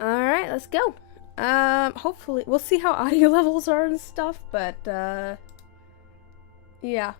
Alright, let's go. Hopefully, we'll see how audio levels are and stuff, but, yeah.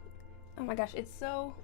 Oh my gosh, it's so...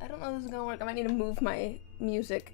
I don't know if this is gonna work. I might need to move my music.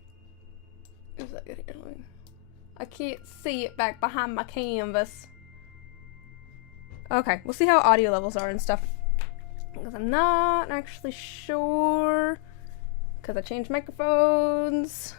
Is that good? I can't see it back behind my canvas. Okay, we'll see how audio levels are and stuff. Because I'm not actually sure. Because I changed microphones.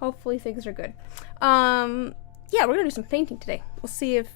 Hopefully things are good. Yeah, we're gonna do some painting today. We'll see if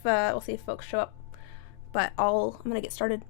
folks show up. But I'm gonna get started.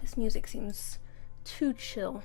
This music seems too chill.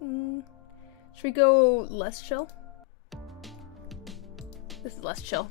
Should we go less chill? This is less chill.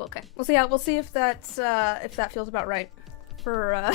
Okay, we'll see if that's if that feels about right for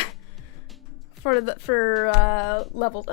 levels.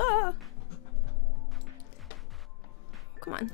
Come on.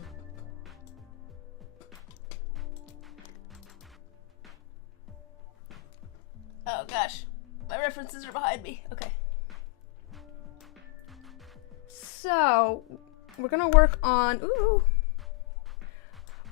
Oh gosh, my references are behind me. Okay. So we're gonna work on.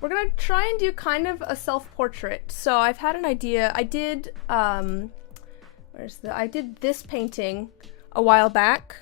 We're gonna try and do kind of a self-portrait. So I've had an idea. I did I did this painting a while back,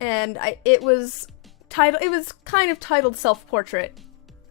and it was kind of titled self-portrait.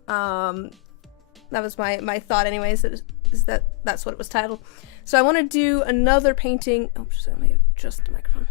That was my thought, anyways. That's what it was titled. So I want to do another painting. Oh, let me adjust the microphone.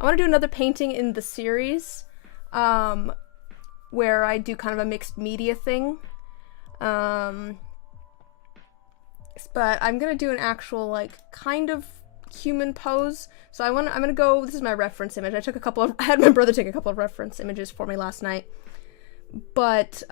I want to do another painting in the series. Where I do kind of a mixed media thing. But I'm gonna do an actual, like, kind of human pose. So I'm gonna go, this is my reference image. I had my brother take a couple of reference images for me last night. But,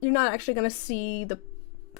you're not actually gonna see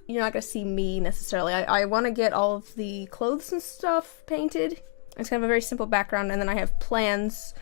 you're not gonna see me necessarily. I wanna get all of the clothes and stuff painted. It's kind of a very simple background, and then I have plans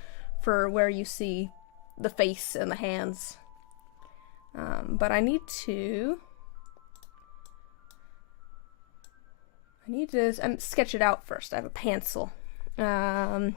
for where you see the face and the hands. But I need to sketch it out first. I have a pencil. The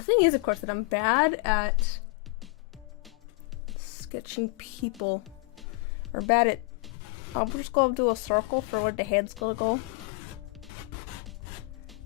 thing is, of course, that I'm bad at sketching people. Or bad at... I'll just go do a circle for where the head's gonna go.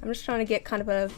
I'm just trying to get kind of a...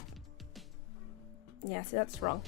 Yeah, see, that's wrong.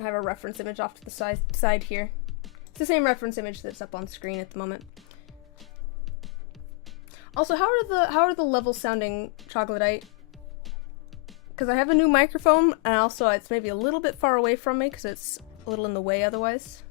I have a reference image off to the side here. It's the same reference image that's up on screen at the moment. Also, how are the levels sounding, Chocolatite? Because I have a new microphone, and also it's maybe a little bit far away from me because it's a little in the way otherwise.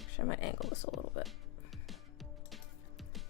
Actually, I might angle this a little bit.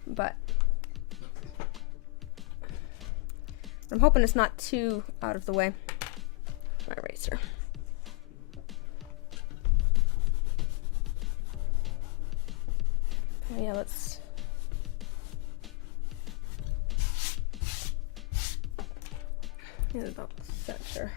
But I'm hoping it's not too out of the way. My eraser. Oh, yeah, let's... About center.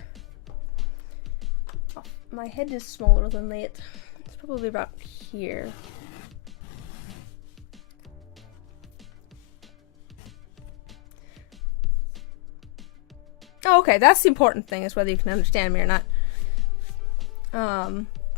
Oh, my head is smaller than that. It's probably about here. Oh, okay, that's the important thing, is whether you can understand me or not.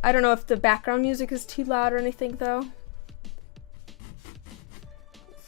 I don't know if the background music is too loud or anything, though.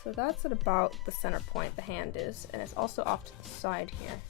So that's at about the center point the hand is, and it's also off to the side here.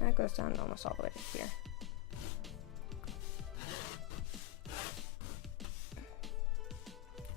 That goes down almost all the way to here.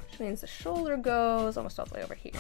Which means the shoulder goes almost all the way over here.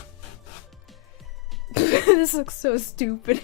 This looks so stupid.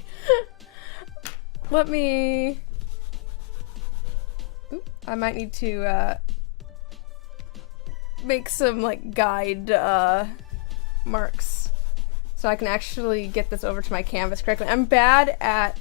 Let me... Oop, I might need to make some, like, guide marks so I can actually get this over to my canvas correctly. I'm bad at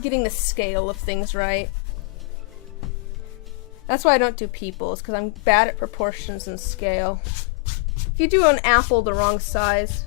getting the scale of things right. That's why I don't do people, is because I'm bad at proportions and scale. If you do an apple the wrong size...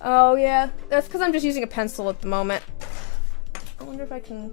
Oh yeah, that's because I'm just using a pencil at the moment. I wonder if I can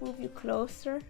move you closer.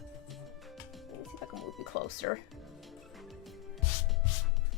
Let me see if I can move you closer.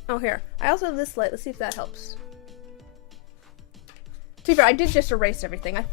Oh, here. I also have this light. Let's see if that helps. To be fair, I did just erase everything.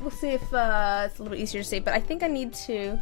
We'll see if it's a little bit easier to see, but I think I need to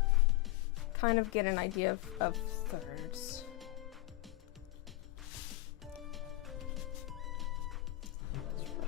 kind of get an idea of thirds.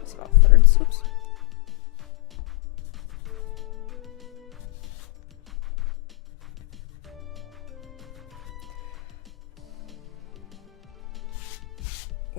It's about thirds. Oops.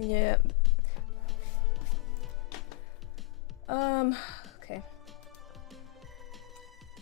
Yeah. Okay.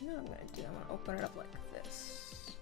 You know what I'm gonna do? I'm gonna open it up like this.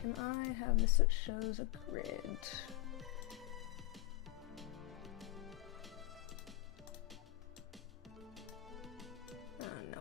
Can I have this that shows a grid? No.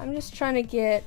I'm just trying to get,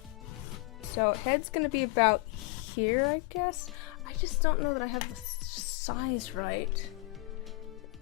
so head's gonna be about here, I guess. I just don't know that I have the size right.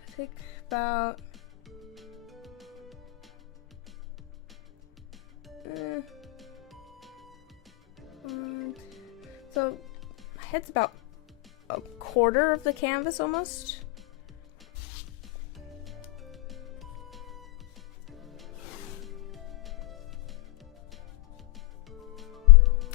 I think about, so head's about a quarter of the canvas almost.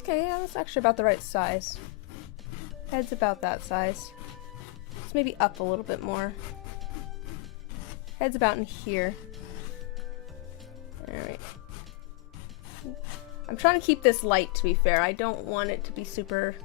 Okay, yeah, that's actually about the right size. Head's about that size. Let's maybe up a little bit more. Head's about in here. Alright. I'm trying to keep this light, to be fair. I don't want it to be super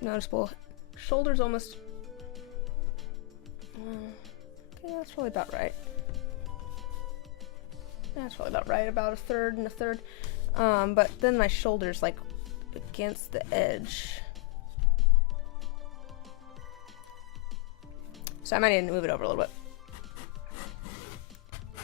noticeable. Shoulders almost... okay, that's probably about right. That's probably about right. About a third and a third. But then my shoulder's like against the edge. So I might need to move it over a little bit.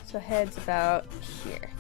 So head's about here.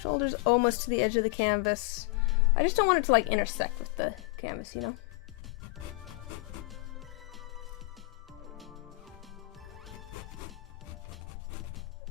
Shoulders almost to the edge of the canvas. I just don't want it to like intersect with the canvas, you know?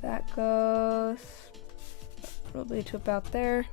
That goes probably to about there.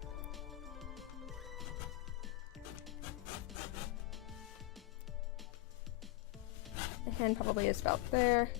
The hand probably is about there,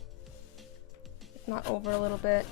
if not over a little bit.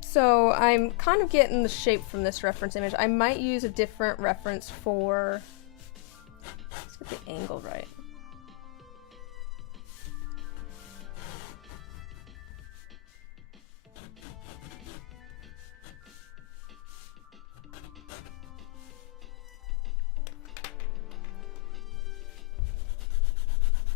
So I'm kind of getting the shape from this reference image. I might use a different reference for, let's get the angle right.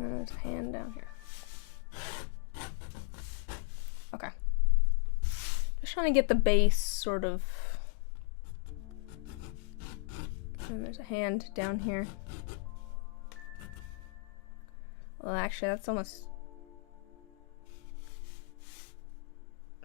And there's a hand down here. Okay. Just trying to get the base sort of. And there's a hand down here. Well, actually, that's almost.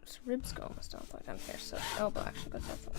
Its ribs go almost all the way down here, so elbow actually goes that way.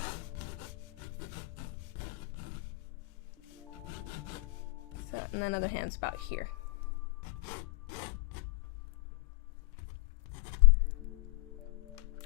So, and then other hand's about here.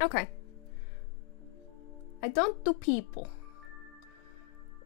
Okay. I don't do people.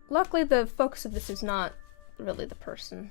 Luckily, the focus of this is not really the person.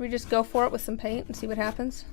Should we just go for it with some paint and see what happens?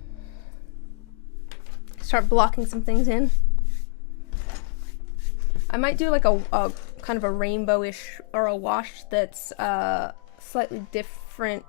Start blocking some things in. I might do like a kind of a rainbowish or a wash that's slightly different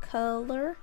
color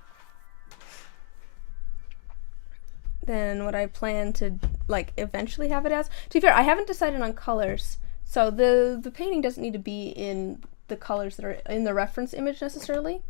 than what I plan to like eventually have it as. To be fair, I haven't decided on colors, so the painting doesn't need to be in the colors that are in the reference image necessarily.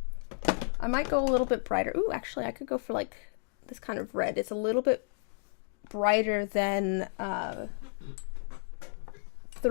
I might go a little bit brighter. Ooh, actually, I could go for like this kind of red. It's a little bit brighter than the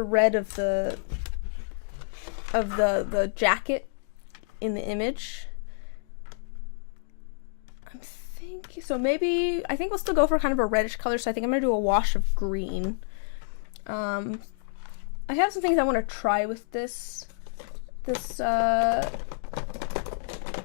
red of the jacket in the image. I'm thinking so. Maybe I think we'll still go for kind of a reddish color. So I think I'm gonna do a wash of green. I have some things I want to try with this.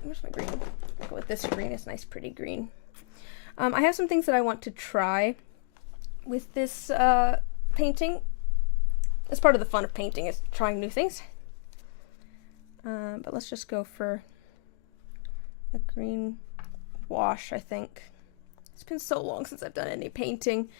Where's my green? I'll go with this green. It's nice, pretty green. I have some things that I want to try with this painting. That's part of the fun of painting, is trying new things. But let's just go for a green wash, I think. It's been so long since I've done any painting.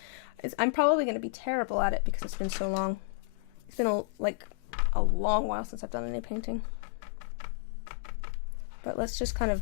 I'm probably going to be terrible at it because it's been so long. It's been a long while since I've done any painting. But let's just kind of...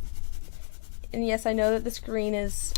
And yes, I know that this green is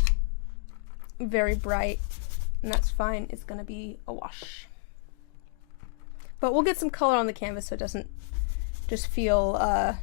very bright, and that's fine. It's going to be a wash. But we'll get some color on the canvas so it doesn't just feel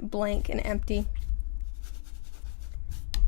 blank and empty.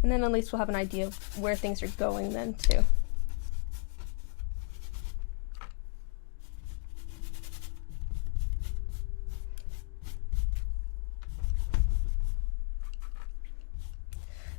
And then at least we'll have an idea of where things are going then too.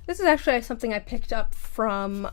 This is actually something I picked up from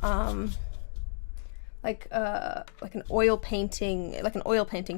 like an oil painting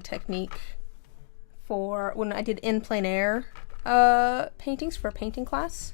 technique for when I did in plein air paintings for a painting class.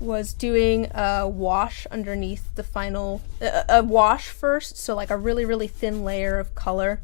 Was doing a wash underneath the final, a wash first, so like a really, really thin layer of color.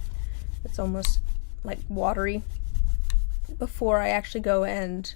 It's almost like watery before I actually go and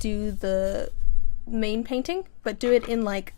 do the main painting, but do it in like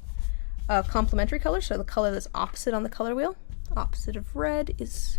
a complementary color, so the color that's opposite on the color wheel. Opposite of red is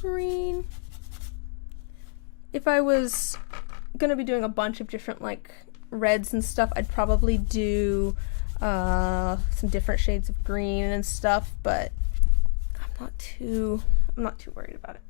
green. If I was gonna be doing a bunch of different like reds and stuff, I'd probably do some different shades of green and stuff, but I'm not too worried about it.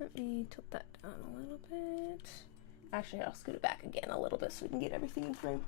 Let me tilt that down a little bit. Actually, I'll scoot it back again a little bit so we can get everything in frame.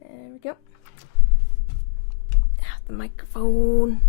There we go. The microphone.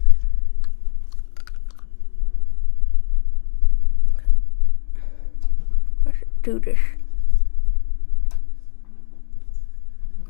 Let's do this.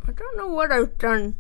I don't know what I've done.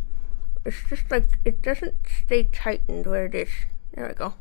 It's just like it doesn't stay tightened where it is. There we go.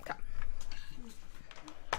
Okay. Oh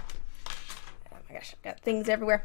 my gosh, I've got things everywhere.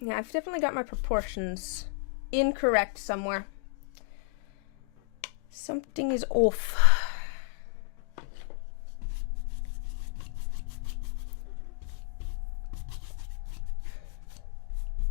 Yeah, I've definitely got my proportions incorrect somewhere. Something is off.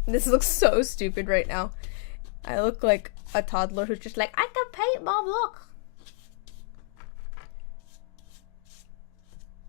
This looks so stupid right now. I look like a toddler who's just like, I can paint, Mom, look.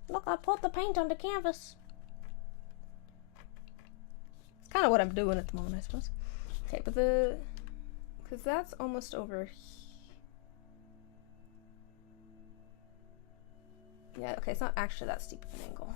Look, I put the paint on the canvas. It's kind of what I'm doing at the moment, I suppose. Okay, but because that's almost over here. Yeah, okay, it's not actually that steep of an angle.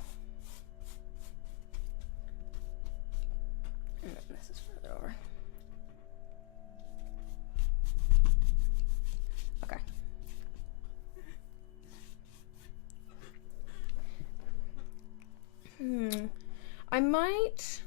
And then this is further over. Okay. I might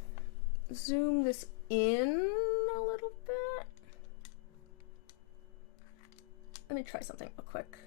zoom this in a little bit. Let me try something real quick.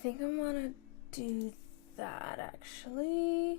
think I'm gonna do that actually.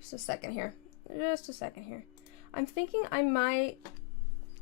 Just a second here. Just a second here. I'm thinking I might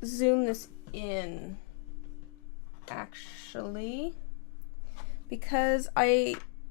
zoom this in actually, because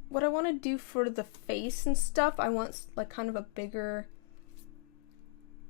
what I want to do for the face and stuff, I want like kind of a bigger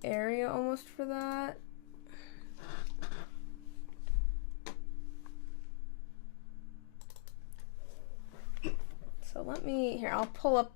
area almost for that. So let me, here, I'll pull up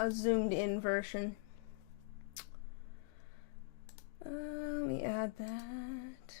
a zoomed in version. Let me add that.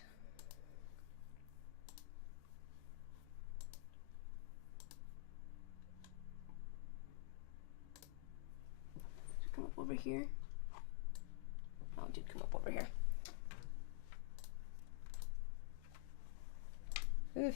Come up over here. Oh, it did come up over here. Oof.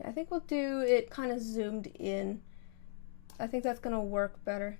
Yeah, I think we'll do it kind of zoomed in. I think that's gonna work better.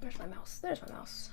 Where's my mouse? There's my mouse.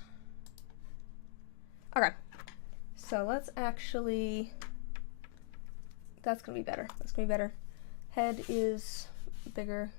Okay. So let's actually, that's gonna be better. That's gonna be better. Head is bigger.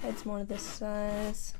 Head's more this size.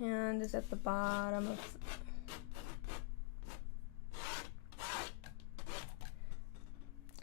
Hand is at the bottom of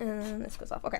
and this goes off. Okay.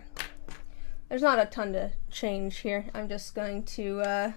There's not a ton to change here. I'm just going to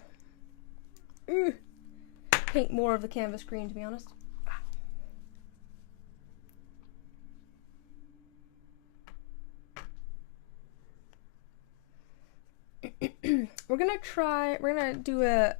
paint more of the canvas green, to be honest. We're gonna do I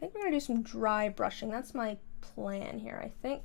think we're gonna do some dry brushing. That's my plan here, I think.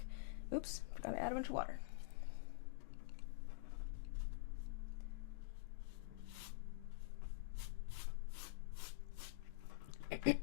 Oops, forgot to add a bunch of water. I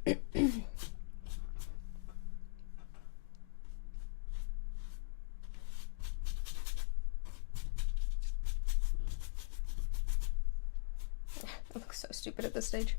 look so stupid at this stage.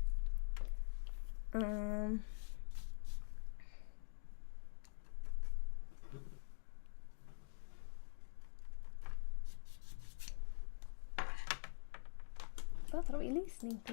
I thought we listening to.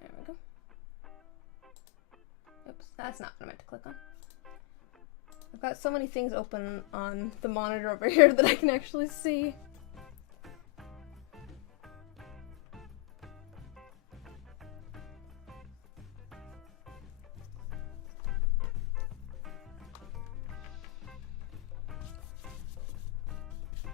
There we go. Oops, that's not what I meant to click on. I've got so many things open on the monitor over here that I can actually see.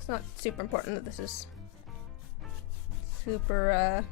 It's not super important that this is super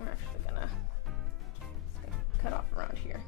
we're actually gonna cut off around here.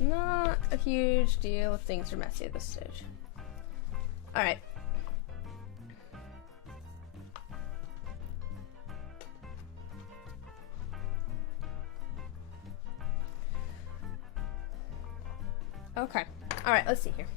Not a huge deal if things are messy at this stage. All right. Okay. All right, let's see here.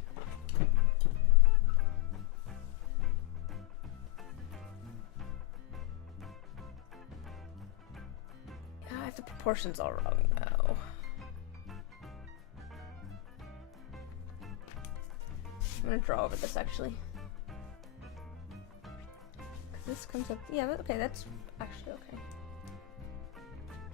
I have the proportions all wrong now. I'm gonna draw over this actually. 'Cause this comes up, yeah, okay, that's actually okay.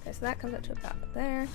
Okay, so that comes up to about there.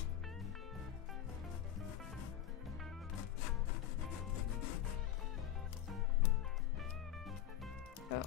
Oh.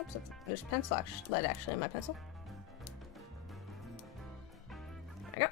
Oops, there's pencil lead actually in my pencil. There we go.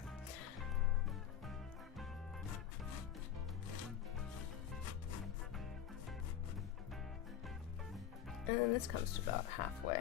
And then this comes to about halfway.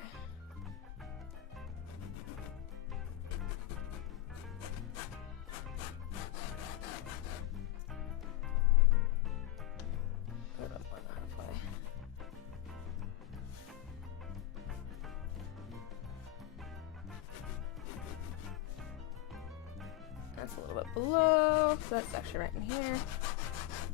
That's a little bit below, so that's actually right in here.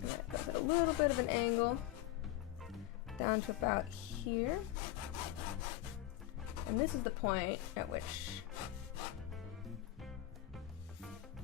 And then it goes at a little bit of an angle down to about here. And this is the point at which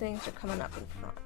things are coming up in front.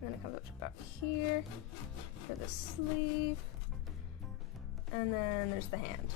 And then it comes up to about here for the sleeve, and then there's the hand.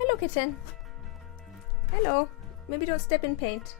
Hello, kitten. Hello. Maybe don't step in paint.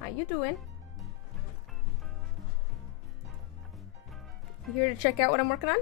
How you doing? You here to check out what I'm working on?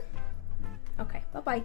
Okay, bye-bye.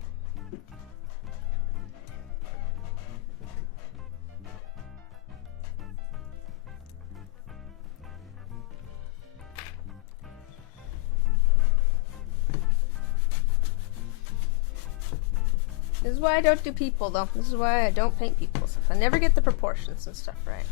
This is why I don't do people, though. This is why I don't paint people. I never get the proportions and stuff right.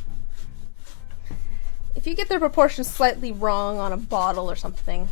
If you get the proportions slightly wrong on a bottle or something,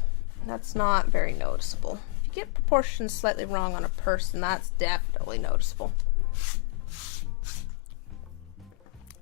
that's not very noticeable. If you get proportions slightly wrong on a person, that's definitely noticeable.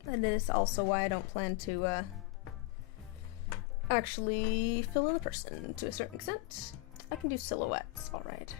And it is also why I don't plan to actually fill in the person to a certain extent. I can do silhouettes, alright.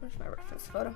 Where's my reference photo?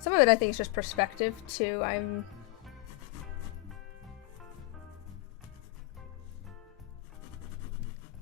Some of it I think is just perspective too.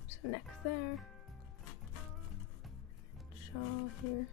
So neck there, jaw here.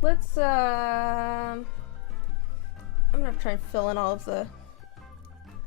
Well, I'm gonna try and fill in all of the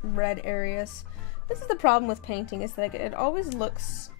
red areas. This is the problem with painting, is that it always looks,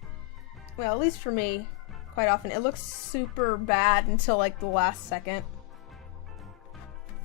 well, at least for me, quite often, it looks super bad until like the last second.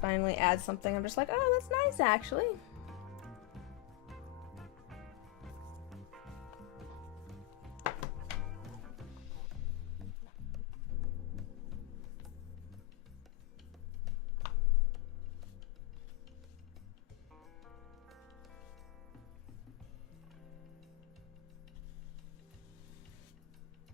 Finally add something, I'm just like, oh, that's nice actually.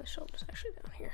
The shoulder's actually down here.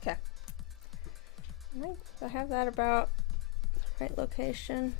Okay. I have that about the right location.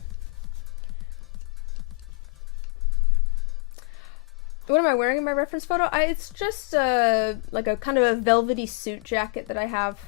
What am I wearing in my reference photo? It's just like a kind of a velvety suit jacket that I have.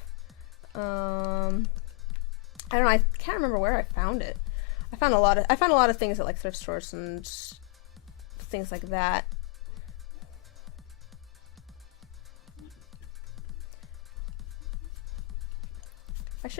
I don't know. I can't remember where I found it. I found a lot of things at like thrift stores and things like that.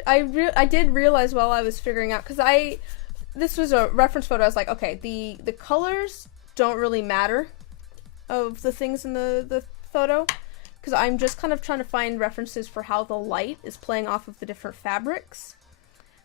I did realize while I was figuring out, because this was a reference photo. I was like, okay, the colors don't really matter of the things in the photo, because I'm just kind of trying to find references for how the light is playing off of the different fabrics.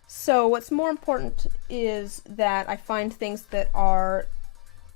So what's more important is that I find things that are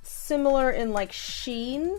similar in like sheen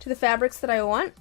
to the fabrics that I want.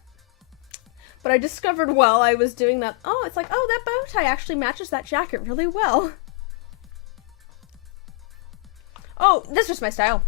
But I discovered while I was doing that, oh, it's like, oh, that bow tie actually matches that jacket really well. Oh, that's just my style,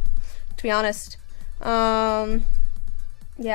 to be honest. Yeah,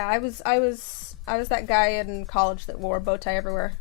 I was that guy in college that wore a bow tie everywhere.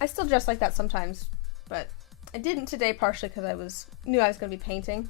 I still dress like that sometimes, but I didn't today, partially because I knew I was going to be painting.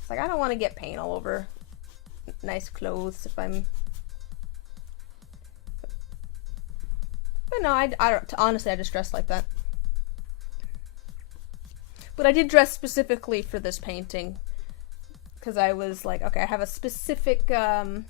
It's like, I don't want to get paint all over nice clothes if I'm... But no, honestly, I just dress like that. But I did dress specifically for this painting, because I was like, okay, I have a specific, that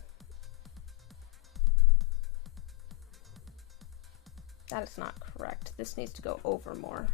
is not correct. This needs to go over more.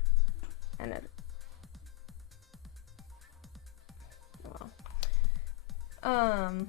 And it... Well.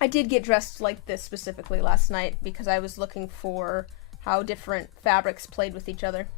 I did get dressed like this specifically last night because I was looking for how different fabrics played with each other.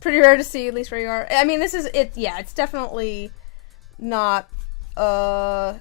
Pretty rare to see, at least where you are. I mean, this is it. Yeah, it's definitely not the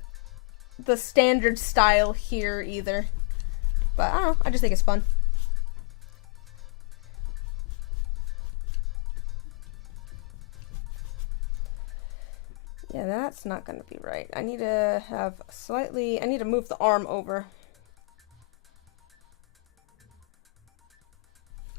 standard style here either. But I don't know. I just think it's fun. Yeah, that's not gonna be right. I need to have slightly. I need to move the arm over.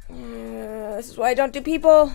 This is why I don't do people.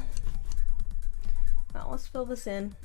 Well, let's fill this in.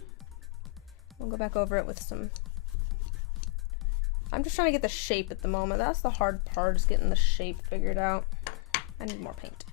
We'll go back over it with some... I'm just trying to get the shape at the moment. That's the hard part, is getting the shape figured out. I need more paint.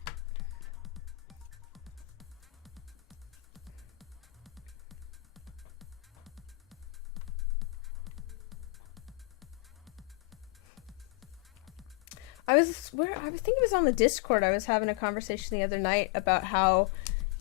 I think it was on the Discord. I was having a conversation the other night about how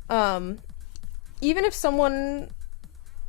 even if someone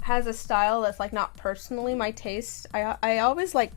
has a style that's like not personally my taste, I always like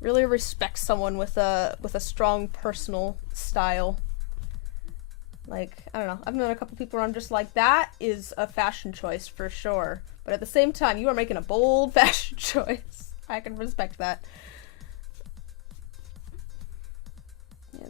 really respect someone with a strong personal style. Like, I don't know, I've known a couple people where I'm just like, that is a fashion choice for sure, but at the same time you are making a bold fashion choice. I can respect that.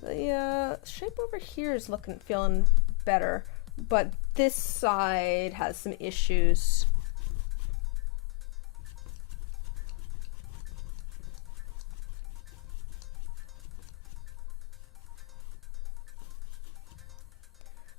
Yeah, the shape over here is feeling better, but this side has some issues.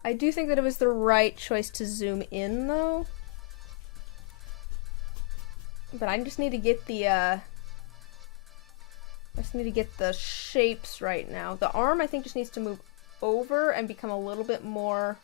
I do think that it was the right choice to zoom in, though. But I just need to get the shapes right now. The arm, I think, just needs to move over and become a little bit more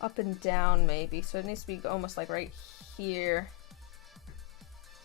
up and down, maybe. So it needs to be almost like right here.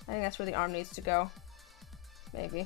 I think that's where the arm needs to go. Maybe.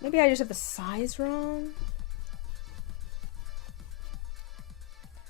Maybe I just have the size wrong.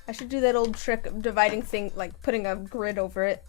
I should do that old trick of dividing thing, like putting a grid over it,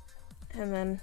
and then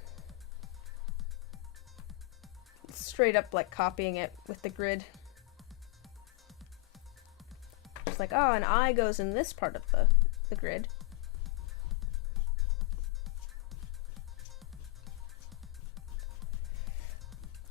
straight up like copying it with the grid. Just like, oh, an eye goes in this part of the grid.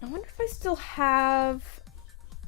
I wonder if I still have...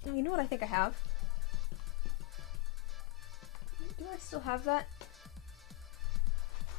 Oh, you know what I think I have? Do I still have that?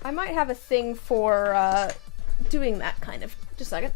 I might have a thing for doing that kind of. Just a second.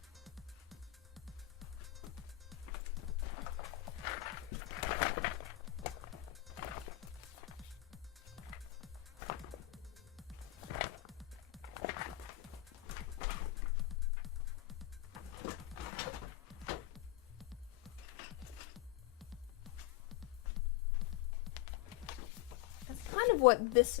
What this,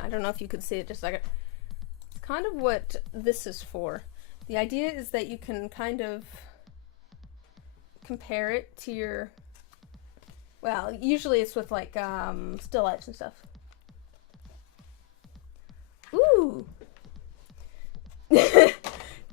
I don't know if you could see it just a second. It's kind of what this is for. The idea is that you can kind of compare it to your, well, usually it's with like still lifes and stuff. Ooh. To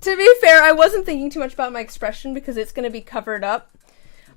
be fair, I wasn't thinking too much about my expression because it's going to be covered up.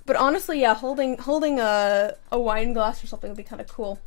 But honestly, yeah, holding a wine glass or something would be kind of cool.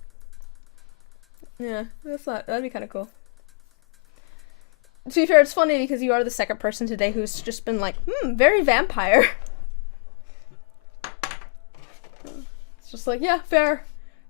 Yeah, that'd be kind of cool. To be fair, it's funny because you are the second person today who's just been like, very vampire. It's just like, yeah, fair.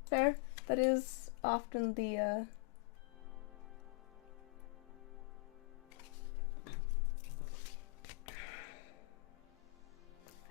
That is often the, I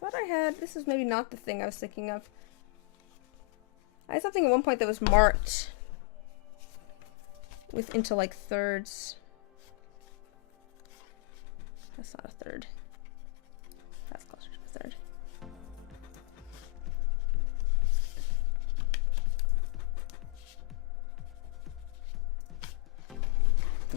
thought I had, this is maybe not the thing I was thinking of. I had something at one point that was marked into like thirds. That's not a third. That's closer to a third.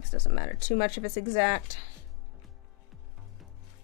This doesn't matter too much if it's exact.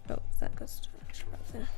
Oh, that goes to about there.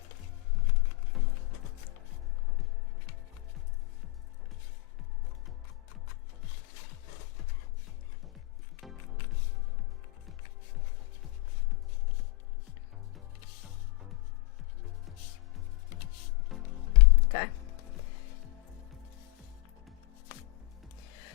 Okay.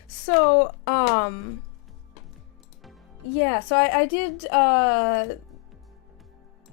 So, yeah, so I did,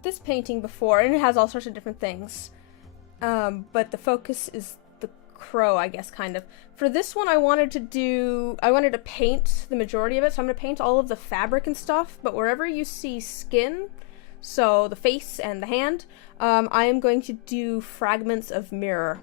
this painting before, and it has all sorts of different things. But the focus is the crow, I guess, kind of. For this one, I wanted to paint the majority of it, so I'm going to paint all of the fabric and stuff, but wherever you see skin, so the face and the hand, I am going to do fragments of mirror.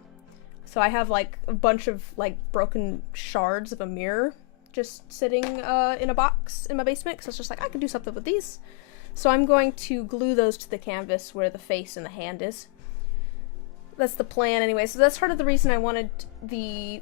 So I have like a bunch of like broken shards of a mirror just sitting in a box in my basement, because it's just like, I could do something with these. So I'm going to glue those to the canvas where the face and the hand is. That's the plan anyway. So that's part of the reason I wanted to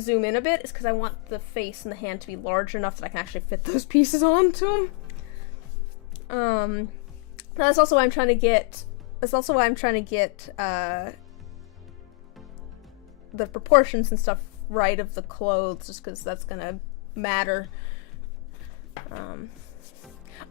zoom in a bit, is because I want the face and the hand to be large enough that I can actually fit those pieces onto them. That's also why I'm trying to get the proportions and stuff right of the clothes, just because that's gonna matter.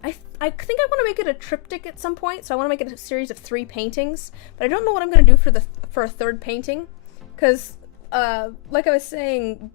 I think I want to make it a triptych at some point, so I want to make it a series of 3 paintings, but I don't know what I'm gonna do for a third painting, because like I was saying,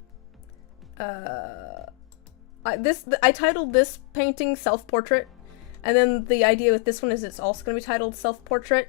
I titled this painting Self-Portrait, and then the idea with this one is it's also gonna be titled Self-Portrait.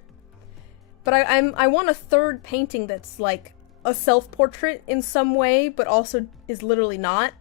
But I want a third painting that's like a self-portrait in some way, but also is literally not.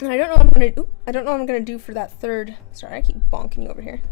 And I don't know what I'm gonna do for that third. Sorry, I keep bonking you over here.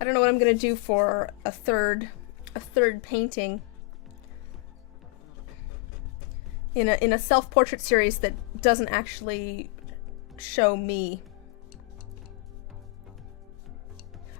I don't know what I'm gonna do for a third painting in a self-portrait series that doesn't actually show me.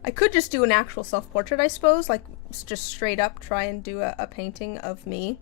I could just do an actual self-portrait, I suppose, like just straight up try and do a painting of me.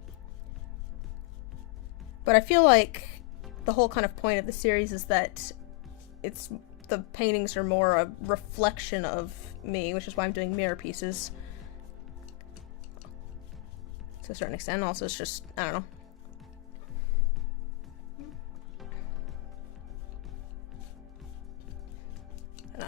But I feel like the whole kind of point of the series is that the paintings are more a reflection of me, which is why I'm doing mirror pieces. to a certain extent. Also, it's just, I don't know.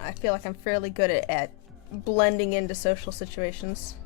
I feel like I'm fairly good at blending into social situations.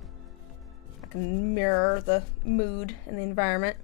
I can mirror the mood and the environment.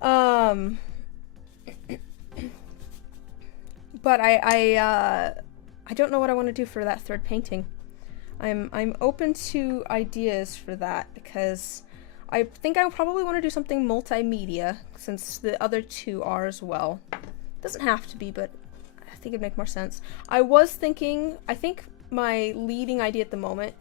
But I don't know what I want to do for that third painting. I'm open to ideas for that because I think I probably want to do something multimedia since the other two are as well. Doesn't have to be, but I think it'd make more sense. I was thinking, I think my leading idea at the moment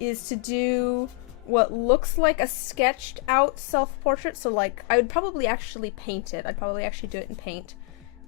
is to do what looks like a sketched out self-portrait. So like, I would probably actually paint it. I'd probably actually do it in paint.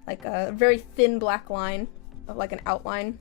Like a very thin black line of like an outline.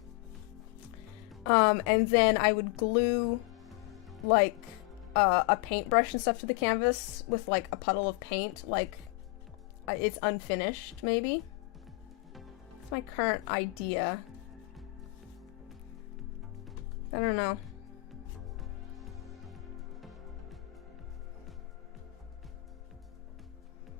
And then I would glue like a paintbrush and stuff to the canvas with like a puddle of paint. Like it's unfinished maybe. That's my current idea. I don't know.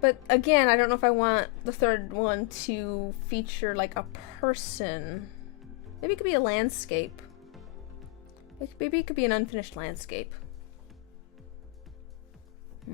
But again, I don't know if I want the third one to feature like a person. Maybe it could be a landscape. Maybe it could be an unfinished landscape. I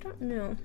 don't know.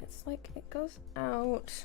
It's like it goes out.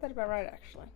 That's about right, actually.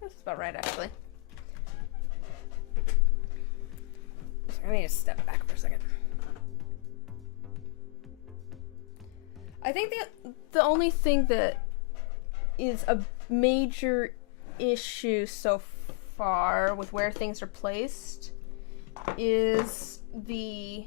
That's about right, actually. I need to step back for a second. I think the only thing that is a major issue so far with where things are placed is the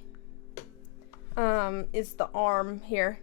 arm here.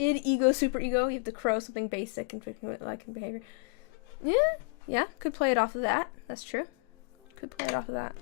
Id, ego, super ego. You have to crow something basic and like in behavior. Yeah, could play it off of that. That's true. Could play it off of that.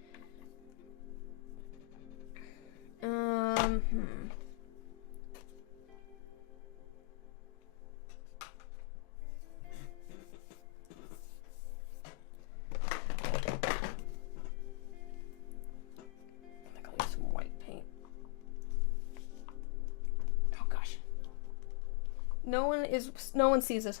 No one sees us.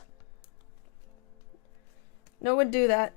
No one do that.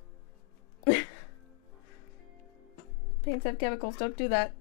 Paints have chemicals, don't do that.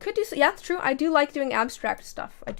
Could do so, yeah, true. I do like doing abstract stuff. I've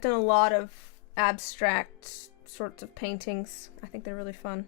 done a lot of abstract sorts of paintings. I think they're really fun.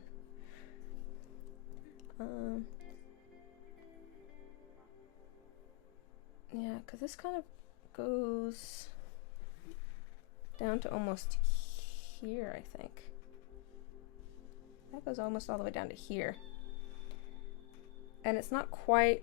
Yeah, because this kind of goes down to almost here, I think. That goes almost all the way down to here. And it's not quite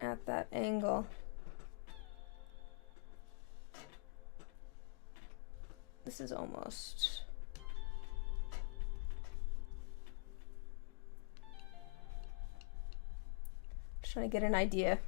at that angle. This is almost... Just trying to get an idea.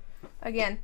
Again.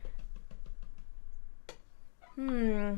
Yeah,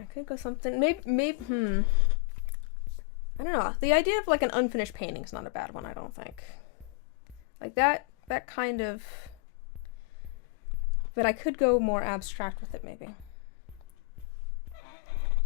I could go something. Maybe. I don't know. The idea of like an unfinished painting is not a bad one, I don't think. Like that kind of. But I could go more abstract with it, maybe.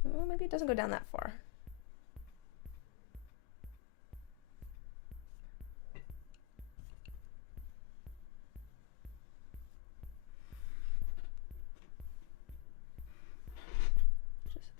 Well, maybe it doesn't go down that far.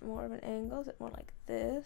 More of an angle. Is it more like this?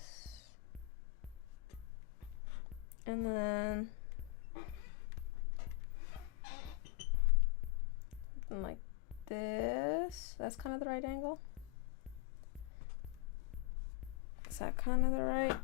And then something like this. That's kind of the right angle. Is that kind of the right?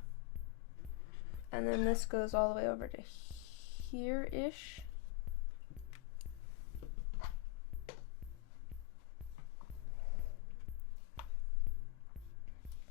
And then this goes all the way over to here-ish.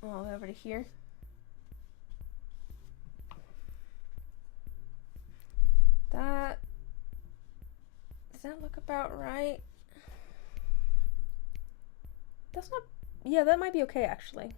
All the way over to here. Does that look about right? That's not, yeah, that might be okay actually.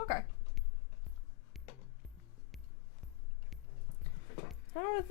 Okay.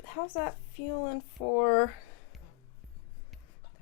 How's that feeling for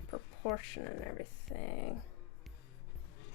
proportion and everything?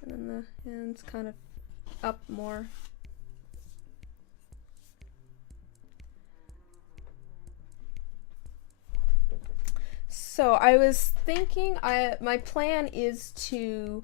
And then the hands kind of up more. So I was thinking, my plan is to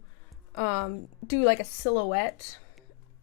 do like a silhouette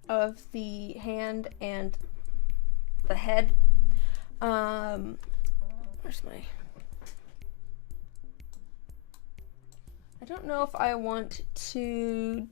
of the hand and the head. Where's my... I don't know if I want to...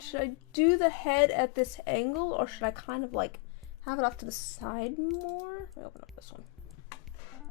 Should I do the head at this angle, or should I kind of like have it off to the side more? Let me open up this one.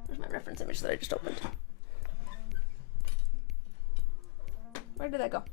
There's my reference image that I just opened. Where did that go?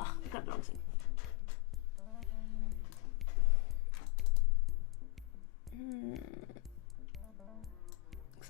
Oh, I got the wrong thing.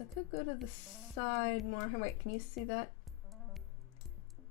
I could go to the side more. Wait, can you see that?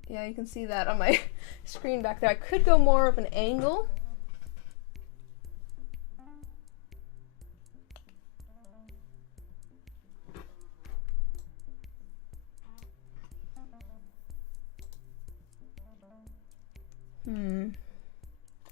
Yeah, you can see that on my screen back there. I could go more of an angle.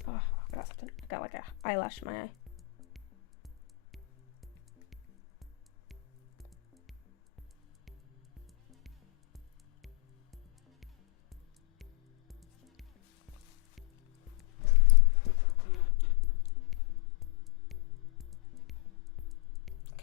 Oh, I got something. I got like an eyelash in my eye.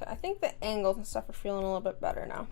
I think the angles and stuff are feeling a little bit better now.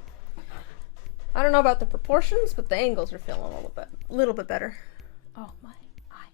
I don't know about the proportions, but the angles are feeling a little bit better. Oh, my eye.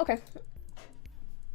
Okay.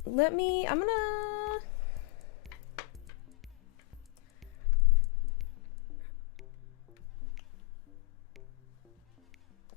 I'm gonna...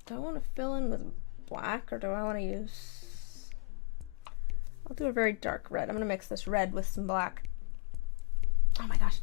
Do I want to fill in with black, or do I want to use... I'll do a very dark red. I'm gonna mix this red with some black. Oh my gosh.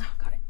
Oh, got it.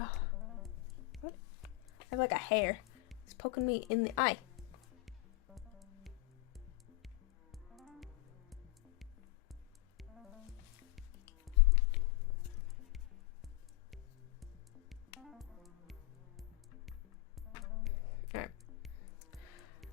Oh. What? I have like a hair. It's poking me in the eye.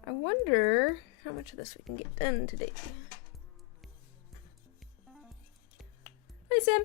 I wonder how much of this we can get done today. Hi, Sam.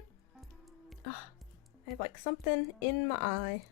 Oh, I have like something in my eye.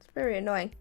It's very annoying.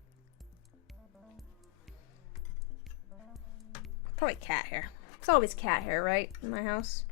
Probably cat hair. It's always cat hair, right? In my house.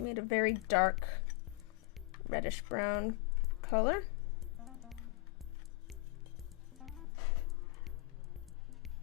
Made a very dark reddish brown color.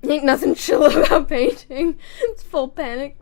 Ain't nothing chill about painting. It's full panic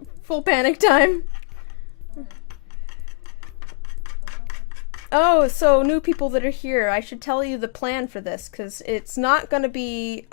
time. Oh, so new people that are here, I should tell you the plan for this, because it's not going to be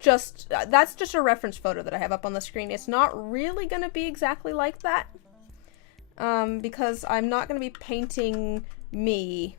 that's just a reference photo that I have up on the screen. It's not really going to be exactly like that. Because I'm not going to be painting me.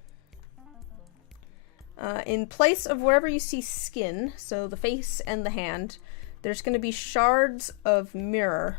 In place of wherever you see skin, so the face and the hand, there's going to be shards of mirror,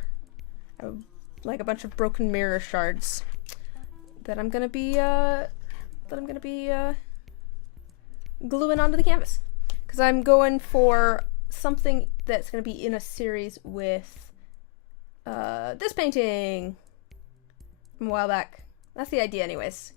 like a bunch of broken mirror shards that I'm going to be gluing onto the canvas, because I'm going for something that's going to be in a series with this painting from a while back. That's the idea anyways.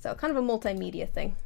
So kind of a multimedia thing.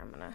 I'm gonna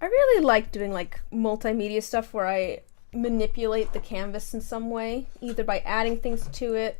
I really like doing like multimedia stuff where I manipulate the canvas in some way, either by adding things to it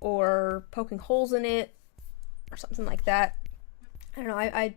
or poking holes in it or something like that. I don't know, I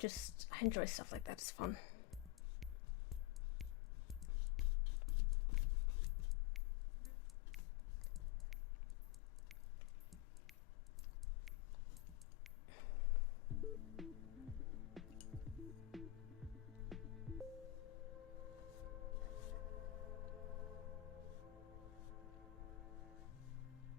enjoy stuff like that. It's fun.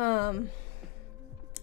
I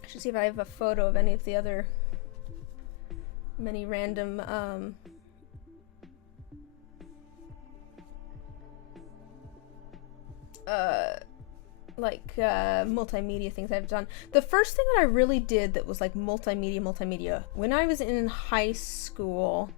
should see if I have a photo of any of the other many random multimedia things I've done. The first thing that I really did that was like multimedia when I was in high school,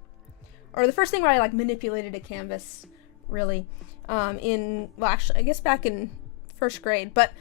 or the first thing where I like manipulated a canvas really, actually I guess back in first grade, but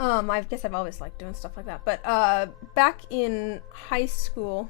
I guess I've always liked doing stuff like that, but back in high school,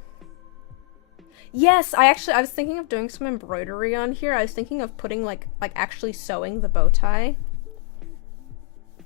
yes, I was thinking of doing some embroidery on here. I was thinking of putting like actually sewing the bow tie,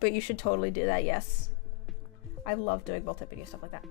but you should totally do that. Yes, I love doing multimedia stuff like that.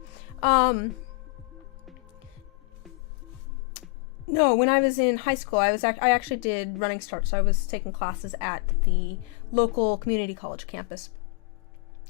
No, when I was in high school, I actually did running start, so I was taking classes at the local community college campus.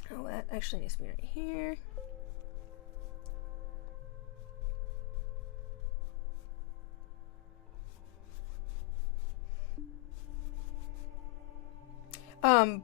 Oh, that actually needs to be right here.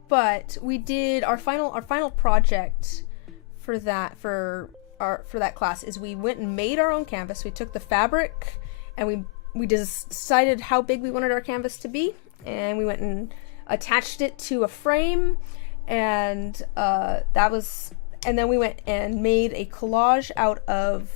But we did our final project for that class is we went and made our own canvas. We took the fabric and we decided how big we wanted our canvas to be, and we went and attached it to a frame, and then we went and made a collage out of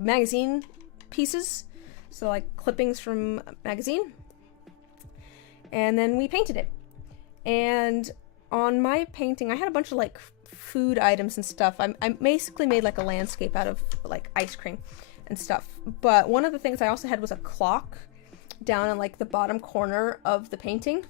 magazine pieces, so like clippings from magazine, and then we painted it. And on my painting I had a bunch of like food items and stuff. I basically made like a landscape out of like ice cream and stuff, but one of the things I also had was a clock down in like the bottom corner of the painting,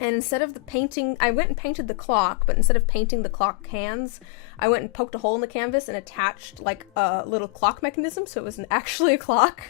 and instead of the painting, I went and painted the clock, but instead of painting the clock hands, I went and poked a hole in the canvas and attached like a little clock mechanism, so it was actually a clock.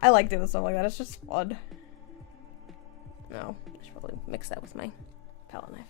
I like doing stuff like that, it's just fun. No, I should probably mix that with my palette knife.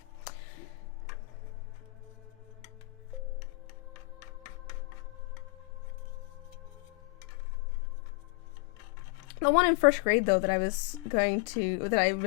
The one in first grade, though, that I was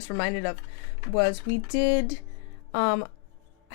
reminded of was we did, I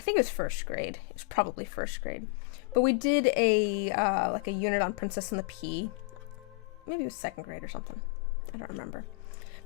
think it was first grade. It was probably first grade. But we did a unit on Princess and the Pea. Maybe it was second grade or something. I don't remember.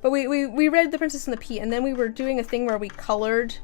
But we read The Princess and the Pea, and then we were doing a thing where we colored,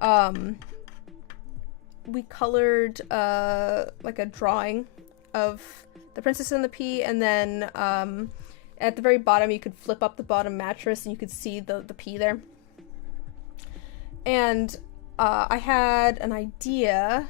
like a drawing of The Princess and the Pea, and then, at the very bottom, you could flip up the bottom mattress and you could see the pea there. And I had an idea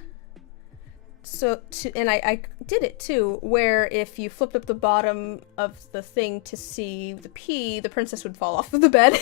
and I did it too, where if you flipped up the bottom of the thing to see the P, the princess would fall off of the bed.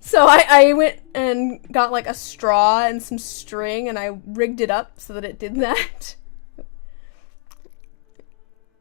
So I went and got like a straw and some string and I rigged it up so that it did that.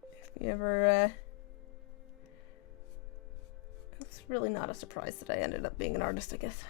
If you ever, it's really not a surprise that I ended up being an artist, I guess.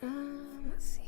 Let's see.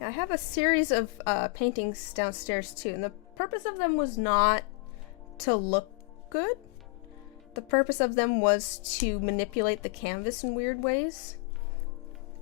I have a series of paintings downstairs too, and the purpose of them was not to look good. The purpose of them was to manipulate the canvas in weird ways.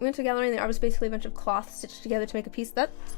We went to a gallery and the art was basically a bunch of cloth stitched together to make a piece.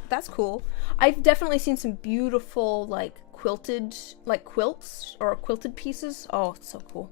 That's cool. I've definitely seen some beautiful like quilted, like quilts or quilted pieces. Oh, it's so cool.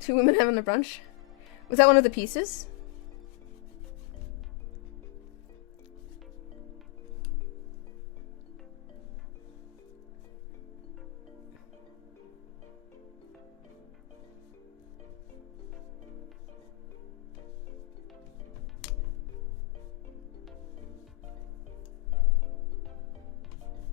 Two women having a brunch. Was that one of the pieces?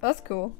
That's cool.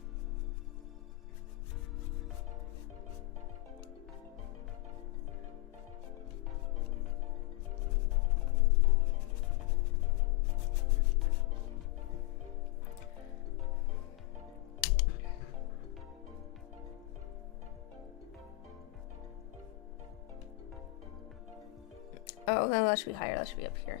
Oh, no, that should be higher. That should be up here.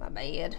My bad.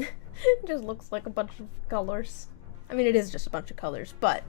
It just looks like a bunch of colors. I mean, it is just a bunch of colors, but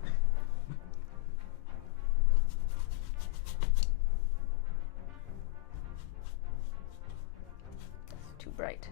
it's too bright.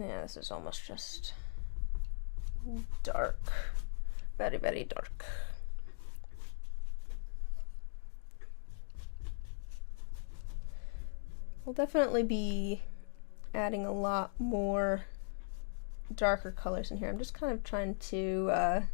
Yeah, this is almost just dark. Very, very dark. We'll definitely be adding a lot more darker colors in here. I'm just kind of trying to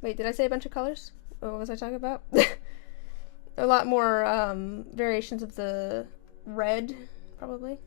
Wait, did I say a bunch of colors? What was I talking about? A lot more variations of the red, probably. Is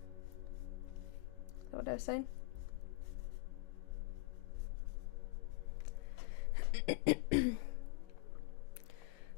that what I was saying?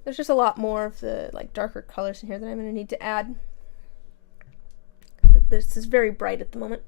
There's just a lot more of the like darker colors in here that I'm going to need to add. This is very bright at the moment.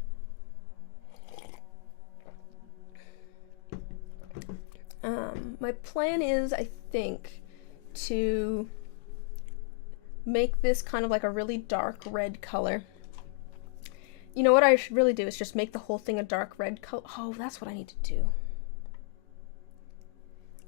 My plan is, I think, to make this kind of like a really dark red color. You know what I should really do is just make the whole thing a dark red color. Oh, that's what I need to do.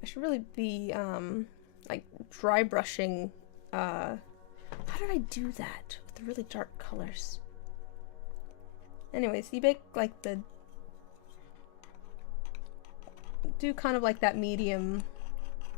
I should really be, like, dry brushing, how did I do that with the really dark colors? Anyways, you make, like, do kind of like that medium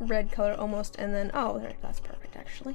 red color almost, and then, oh, there, that's perfect, actually.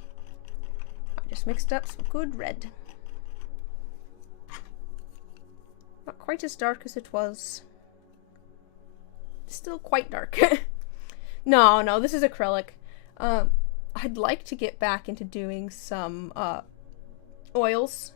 I just mixed up some good red. Not quite as dark as it was. Still quite dark. No, this is acrylic. I'd like to get back into doing some oils.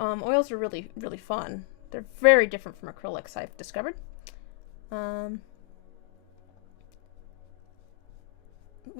Oils are really, really fun. They're very different from acrylics, I've discovered. We're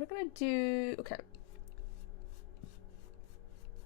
gonna do, okay.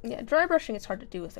Yeah, dry brushing is hard to do with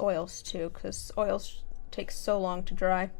oils too, because oils take so long to dry.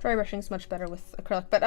Dry brushing is much better with acrylic, but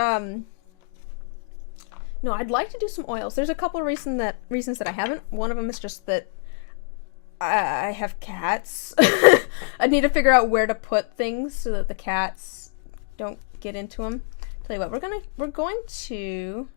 no, I'd like to do some oils. There's a couple of reasons that I haven't. One of them is just that I have cats. I need to figure out where to put things so that the cats don't get into them. Tell you what, we're going to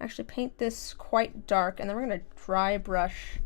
actually paint this quite dark, and then we're gonna dry brush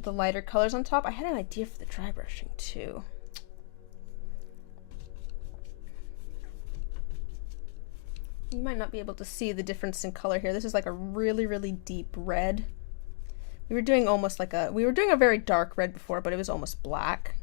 the lighter colors on top. I had an idea for the dry brushing too. You might not be able to see the difference in color here. This is like a really, really deep red. We were doing almost like we were doing a very dark red before, but it was almost black.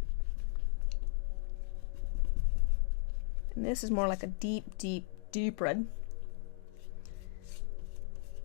And this is more like a deep, deep, deep red.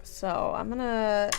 So I'm gonna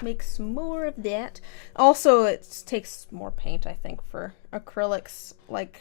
make some more of that. Also, it takes more paint, I think, for acrylics. Like,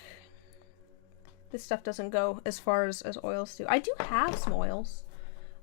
this stuff doesn't go as far as oils do. I do have some oils.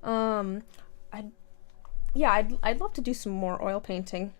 I'd love to do some more oil painting.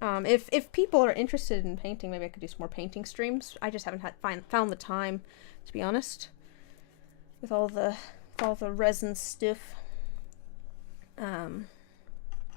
If people are interested in painting, maybe I could do some more painting streams. I just haven't found the time, to be honest, with all the resin stuff.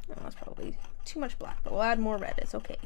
Oh, that's probably too much black, but we'll add more red. It's okay.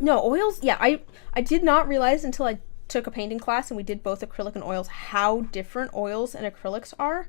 No, oils, yeah, I did not realize until I took a painting class and we did both acrylic and oils how different oils and acrylics are.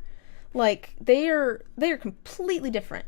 Like, they are completely different.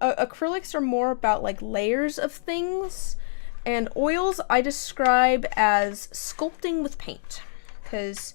Acrylics are more about, like, layers of things, and oils I describe as sculpting with paint, because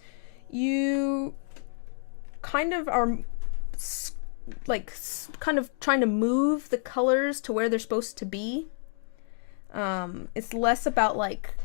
you kind of are like kind of trying to move the colors to where they're supposed to be. It's less about like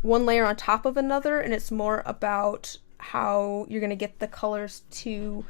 one layer on top of another, and it's more about how you're gonna get the colors to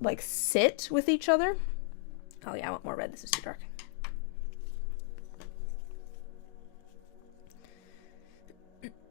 like sit with each other. Oh yeah, I want more red. This is too dark.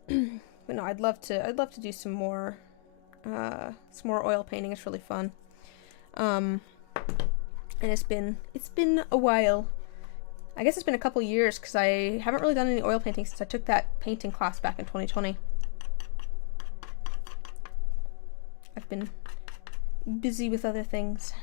But no, I'd love to do some more oil painting. It's really fun. And it's been a while. I guess it's been a couple years because I haven't really done any oil painting since I took that painting class back in 2020. I've been busy with other things.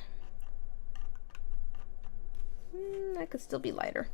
I could still be lighter.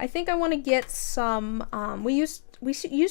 I think I want to get some, we used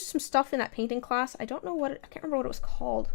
some stuff in that painting class. I don't know what I can't remember what it was called.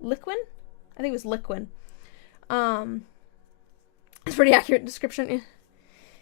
Liquin? I think it was liquin. It's a pretty accurate description.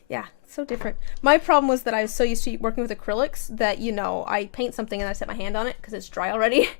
Yeah, it's so different. My problem was that I was so used to working with acrylics that, you know, I paint something and I set my hand on it because it's dry already.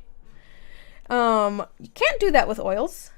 You can't do that with oils.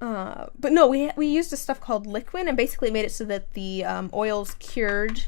But no, we used a stuff called liquin, and basically made it so that the oils cured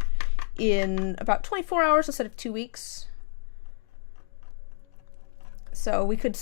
in about 24 hours instead of 2 weeks. So we could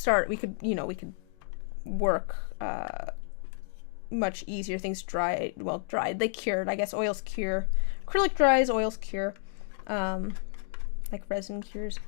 work much easier. Things dried. They cured. I guess oils cure. Acrylic dries, oils cure. Like resin cures.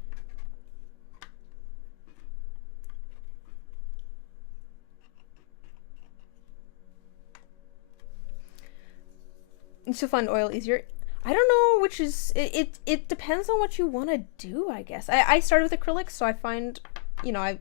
To find oil easier. I don't know which is it depends on what you want to do, I guess. I started with acrylics, so I find, you know,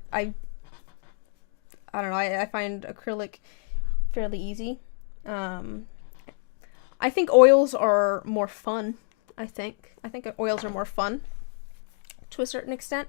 I don't know, I find acrylic fairly easy. I think oils are more fun. I think oils are more fun to a certain extent,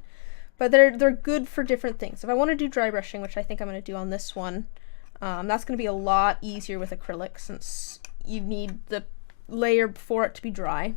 but they're good for different things. If I want to do dry brushing, which I think I'm going to do on this one, that's going to be a lot easier with acrylic since you need the layer before it to be dry.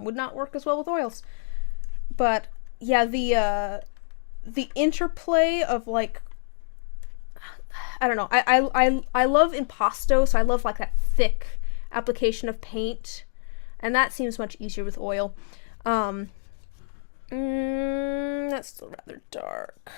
Would not work as well with oils. But yeah, the interplay of like, I don't know, I love impasto, so I love like that thick application of paint, and that seems much easier with oil. That's still rather dark.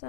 So,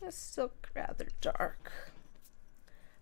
that's still rather dark.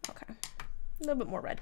Okay, a little bit more red.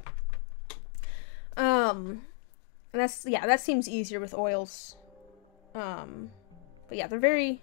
And that's, yeah, that seems easier with oils. But yeah, they're very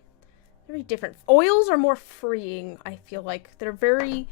different. Oils are more freeing, I feel like. They're very,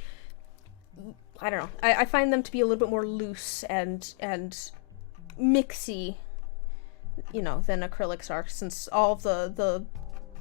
I don't know, I find them to be a little bit more loose and mixy, you know, than acrylics are, since all of the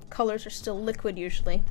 colors are still liquid usually.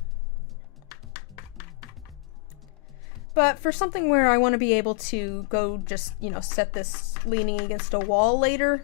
But for something where I want to be able to go just, you know, set this leaning against a wall later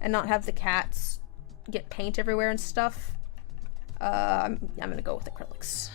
and not have the cats get paint everywhere and stuff, I'm gonna go with acrylics.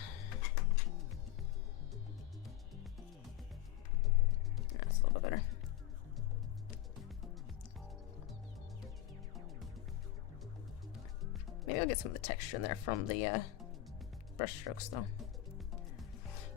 That's a little bit better. Maybe I'll get some of the texture in there from the brush strokes though.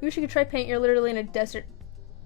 You wish you could try paint. You're literally in a desert.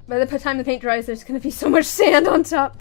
By the time the paint dries, there's gonna be so much sand on top.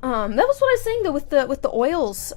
That was what I was saying though with the oils.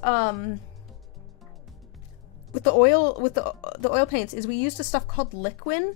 With the oil paints, is we used a stuff called liquin,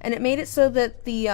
and it made it so that the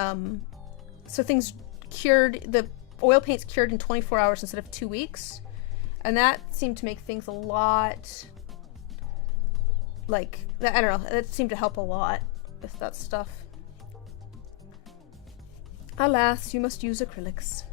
the oil paints cured in 24 hours instead of 2 weeks, and that seemed to make things a lot like, I don't know, that seemed to help a lot with that stuff. Alas, you must use acrylics.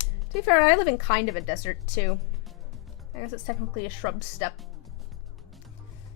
To be fair, I live in kind of a desert too. I guess it's technically a shrub steppe.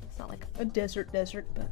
It's not like a desert, but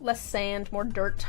less sand, more dirt.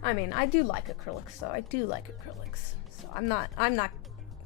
I mean, I do like acrylics though. I do like acrylics. So I'm not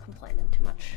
complaining too much.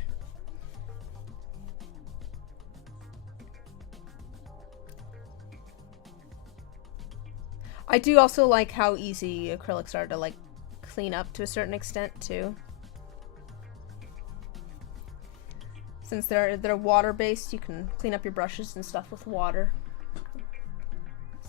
I do also like how easy acrylics are to like clean up to a certain extent too. Since they're water based, you can clean up your brushes and stuff with water.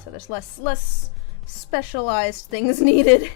So there's less specialized things needed.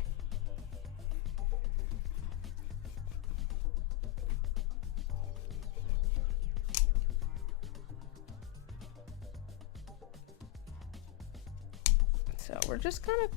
So we're just kind of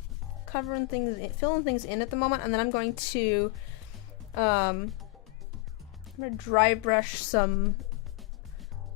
covering things, filling things in at the moment, and then I'm going to I'm gonna dry brush the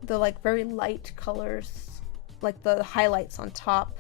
like very light colors, like the highlights on top.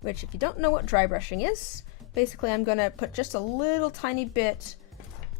Which, if you don't know what dry brushing is, basically I'm gonna put just a little tiny bit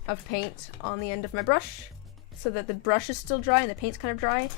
of paint on the end of my brush so that the brush is still dry and the paint's kind of dry,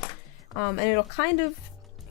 and it'll kind of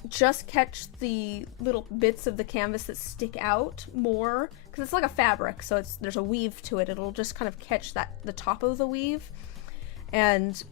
just catch the little bits of the canvas that stick out more, because it's like a fabric, so there's a weave to it. It'll just kind of catch the top of the weave and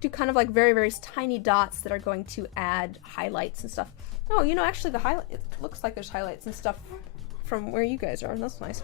do kind of like very, very tiny dots that are going to add highlights and stuff. Oh, you know, actually it looks like there's highlights and stuff from where you guys are, and that's nice.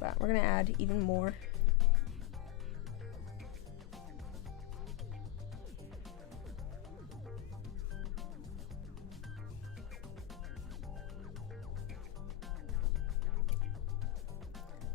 But we're gonna add even more.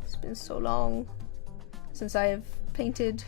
It's been so long since I have painted.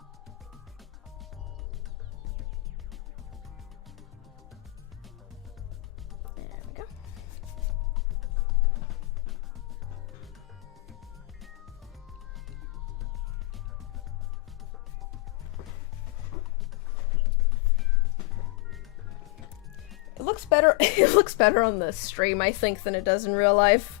It looks better. It looks better on the stream, I think, than it does in real life.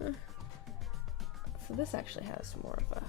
So this actually has more of a...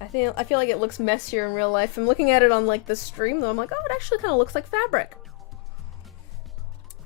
I feel like it looks messier in real life. I'm looking at it on like the stream though. I'm like, oh, it actually kind of looks like fabric.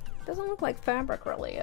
It doesn't look like fabric really.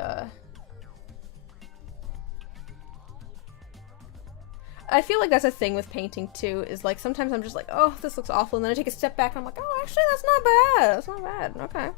I feel like that's a thing with painting too, is like sometimes I'm just like, oh, this looks awful, and then I take a step back and I'm like, oh, actually that's not bad. That's not bad. Okay.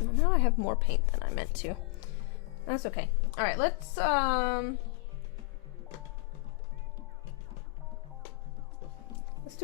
Well, now I have more paint than I meant to. That's okay. All right, let's do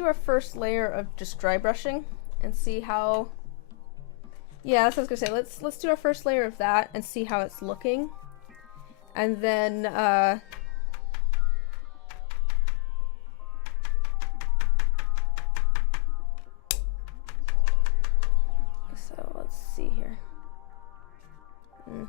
our first layer of just dry brushing and see how. Yeah, that's what I was gonna say. Let's do our first layer of that and see how it's looking, and then so let's see here.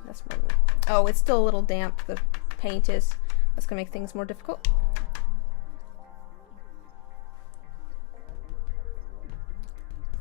That's more. Oh, it's still a little damp. The paint is. That's gonna make things more difficult.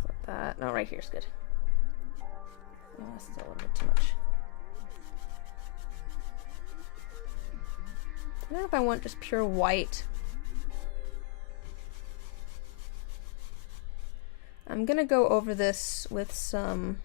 Flip that. No, right here's good. Oh, that's still a little bit too much. I don't know if I want just pure white. I'm gonna go over this with some.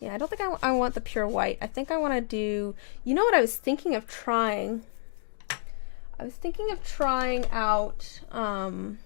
Yeah, I don't think I want the pure white. I think I want to do, you know what I was thinking of trying? I was thinking of trying out kind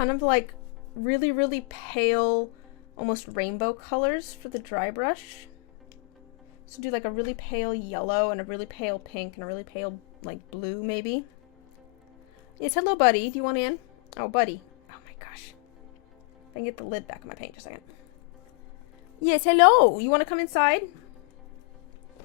of like really, really pale, almost rainbow colors for the dry brush. So do like a really pale yellow and a really pale pink and a really pale like blue maybe. Yes, hello buddy. Do you want in? Oh, buddy. Oh my gosh. If I can get the lid back on my paint just a second. Yes, hello. You want to come inside?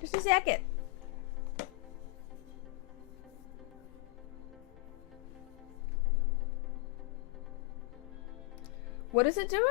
Just a second. What is it doing?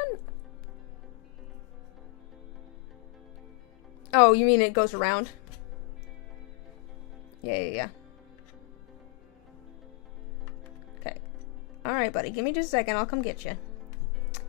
Oh, you mean it goes around? Yeah. Okay. Alright, buddy. Give me just a second. I'll come get you.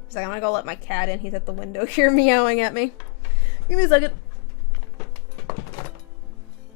He's like, I'm gonna go let my cat in. He's at the window here meowing at me. Give me a second.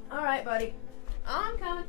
Alright, buddy. I'm coming.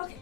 Okay.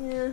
Yeah.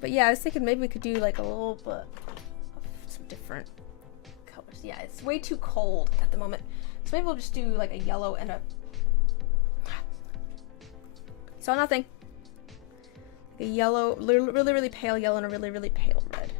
But yeah, I was thinking maybe we could do like a little bit of some different colors. Yeah, it's way too cold at the moment. So maybe we'll just do like a yellow and a... Saw nothing. A yellow, really, really pale yellow and a really, really pale red.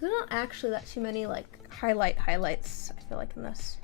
There's not actually that too many like highlights, I feel like, in this.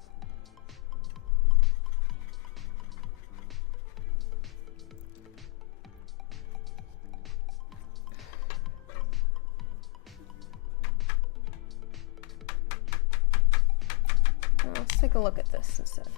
Let's take a look at this instead.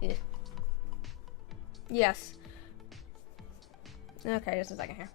Yeah. Yes. Okay, just a second here.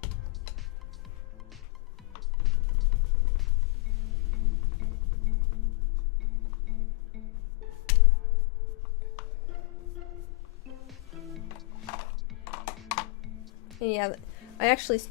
Yeah, I actually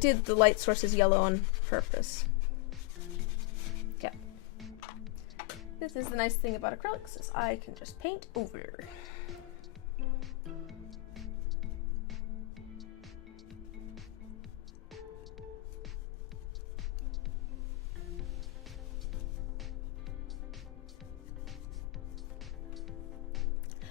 did the light sources yellow on purpose. Okay. This is the nice thing about acrylics, is I can just paint over.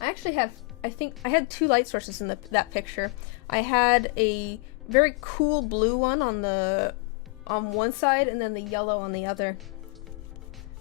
I actually have, I think, I had two light sources in that picture. I had a very cool blue one on one side, and then the yellow on the other.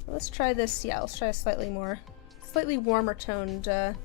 Let's try this. Yeah, let's try a slightly warmer toned color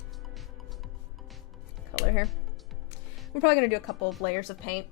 here. I'm probably gonna do a couple of layers of paint.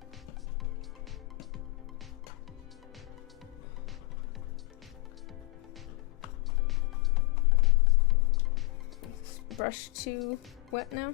Is this brush too wet now?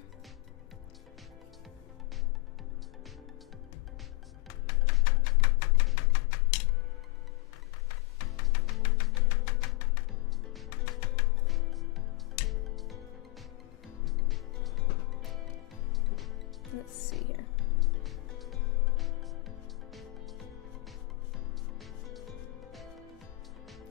Let's see here.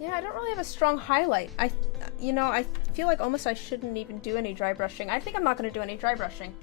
Yeah, I don't really have a strong highlight. I feel like almost I shouldn't even do any dry brushing. I think I'm not going to do any dry brushing.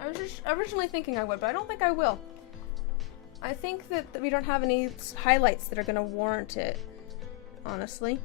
I was just originally thinking I would, but I don't think I will. I think that we don't have any highlights that are going to warrant it, honestly.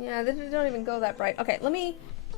Yeah, they don't even go that bright. Okay,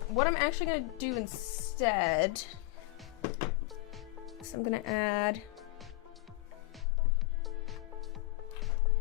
what I'm actually gonna do instead is I'm gonna add,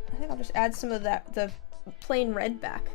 I think I'll just add some of the plain red back.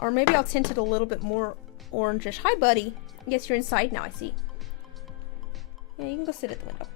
Or maybe I'll tint it a little bit more orangish. Hi, buddy. Yes, you're inside now, I see. Yeah, you can go sit at the window.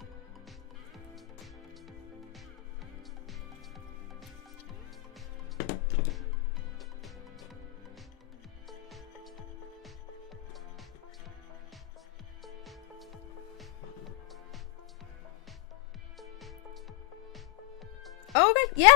Okay, yeah.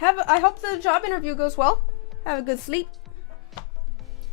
I hope the job interview goes well. Have a good sleep.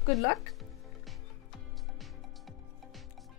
Good luck.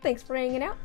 Thanks for hanging out.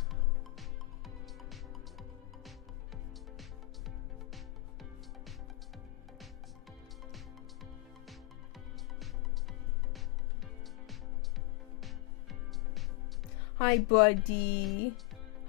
Hi, buddy.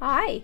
Hi.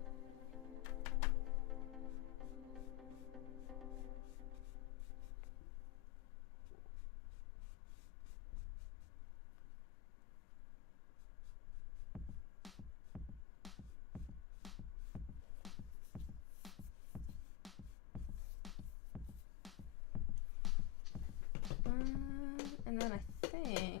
And then I think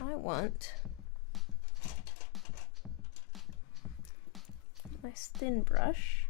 I want my thin brush,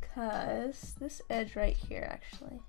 because this edge right here actually,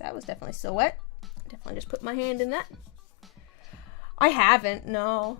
that was definitely still wet. Definitely just put my hand in that. I haven't, no.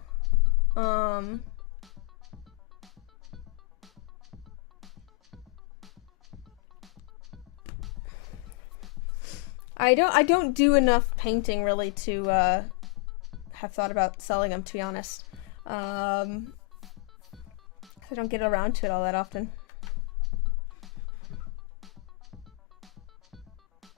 I don't do enough painting really to have thought about selling them, to be honest. I don't get around to it all that often.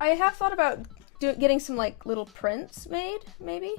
I have thought about getting some like little prints made, maybe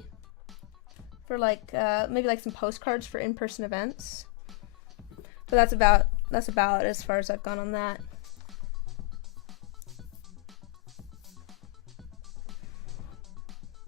for like maybe like some postcards for in-person events. But that's about as far as I've gone on that.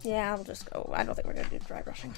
Yeah, I'll just go. I don't think we're gonna do dry brushing.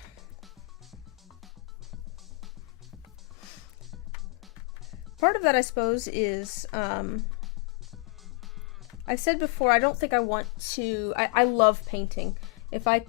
Part of that, I suppose, is I've said before, I don't think I want to. I love painting. If I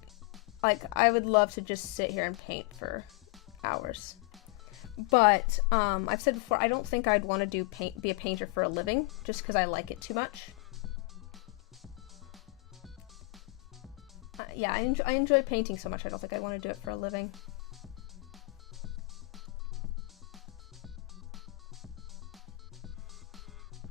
would love to just sit here and paint for hours. But I've said before, I don't think I'd want to be a painter for a living, just because I like it too much. Yeah, I enjoy painting so much. I don't think I want to do it for a living.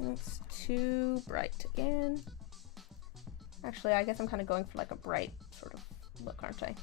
It's too bright again. Actually, I guess I'm kind of going for like a bright sort of look, aren't I?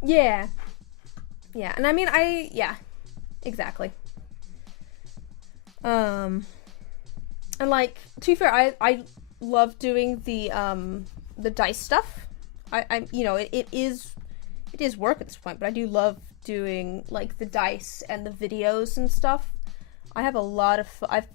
Yeah. Yeah, and I mean, yeah, exactly. And like, to be fair, I love doing the dice stuff. You know, it is work at this point, but I do love doing like the dice and the videos and stuff. I've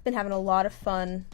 been having a lot of fun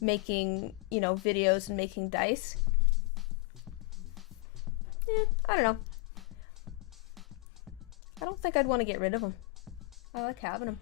making, you know, videos and making dice. Yeah, I don't know. I don't think I'd want to get rid of them. I like having them.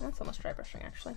That's almost dry brushing, actually.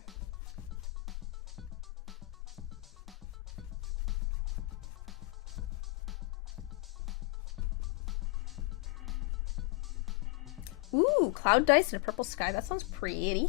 Ooh, cloud dice and a purple sky. That sounds pretty.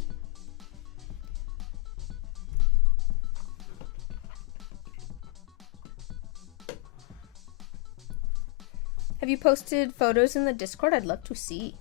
Have you posted photos in the Discord? I'd love to see.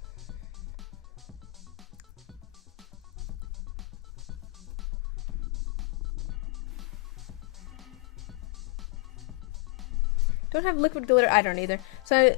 Don't have liquid glitter. I don't either. So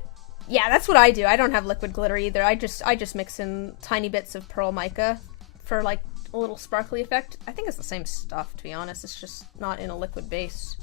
yeah, that's what I do. I don't have liquid glitter either. I just mix in tiny bits of pearl mica for like a little sparkly effect. I think it's the same stuff, to be honest. It's just not in a liquid base.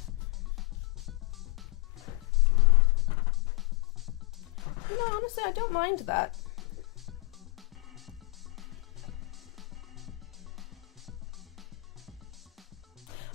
You know, honestly, I don't mind that.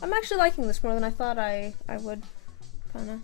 I'm actually liking this more than I thought I would, kinda.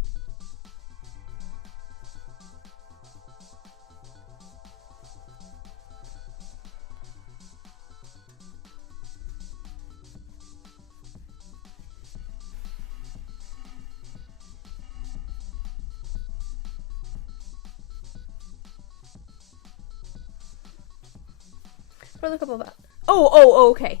For a couple of oh, okay.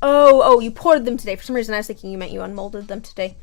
Oh, you poured them today. For some reason, I was thinking you meant you unmolded them today.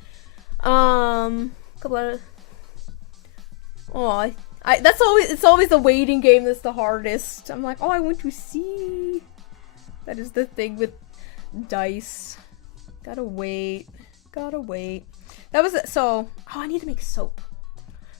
Couple of. Oh, it's always the waiting game that's the hardest. I'm like, oh, I want to see. That is the thing with dice. Gotta wait. That was it. So, oh, I need to make soap.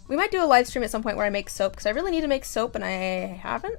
We might do a live stream at some point where I make soap, because I really need to make soap and I haven't.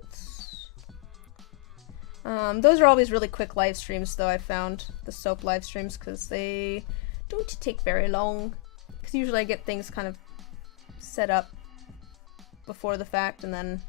Those are always really quick live streams, though, I've found, the soap live streams, because they don't take very long. Because usually I get things kind of set up before the fact, and then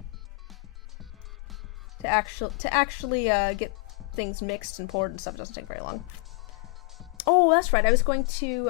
to actually get things mixed and poured and stuff doesn't take very long. Oh, that's right. I was going to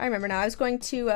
I remember now. I was going to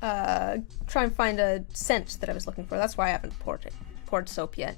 try and find a scent that I was looking for. That's why I haven't poured soap yet.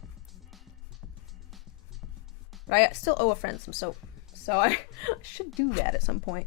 But I still owe a friend some soap, so I should do that at some point.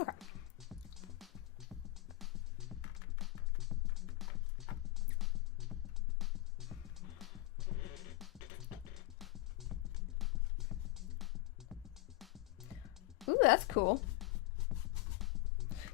Okay. Ooh, that's cool.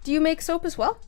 Do you make soap as well?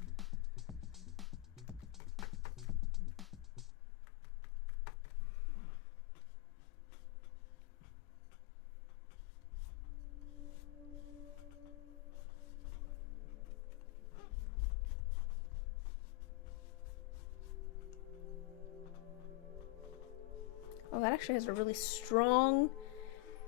Oh, that actually has a really strong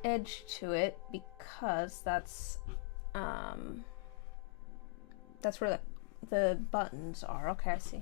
edge to it because that's where the buttons are. Okay, I see.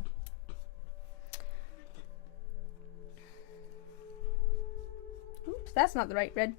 Oops, that's not the right red.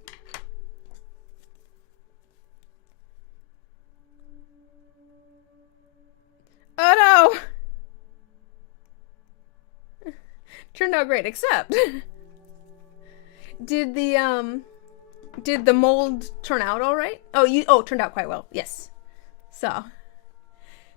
Oh no! Turned out great, except did the mold turn out all right? Oh, it turned out quite well. Yes. So,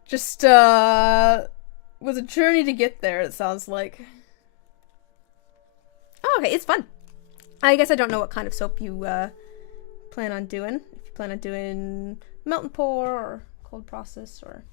just was a journey to get there, it sounds like. Oh, okay, it's fun. I guess I don't know what kind of soap you plan on doing. If you plan on doing melt and pour or cold process or...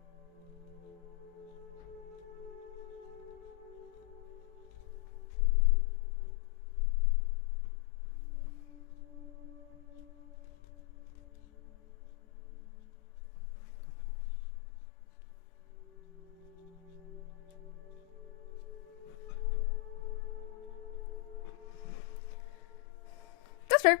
That's fair.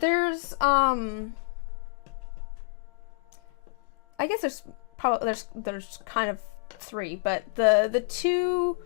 There's I guess there's kind of three, but the two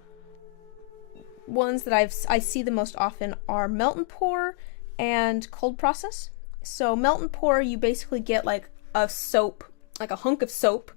ones that I see the most often are melt and pour and cold process. So melt and pour, you basically get like a soap, like a hunk of soap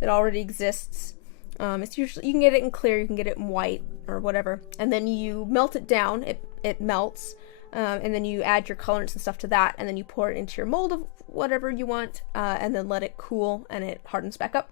that already exists. It's usually, you can get it in clear, you can get it in white or whatever, and then you melt it down. It melts. And then you add your colorants and stuff to that, and then you pour it into your mold of whatever you want, and then let it cool, and it hardens back up.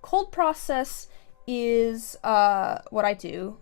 Cold process is what I do.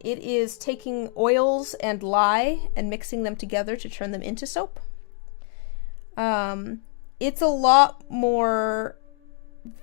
It is taking oils and lye and mixing them together to turn them into soap. It's a lot more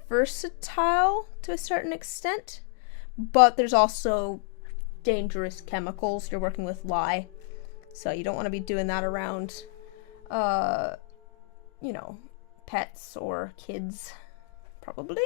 versatile to a certain extent, but there's also dangerous chemicals. You're working with lye, so you don't want to be doing that around you know, pets or kids, probably.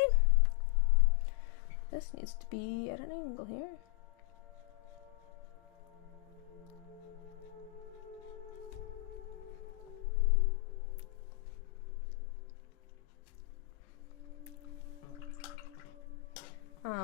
This needs to be at an angle here.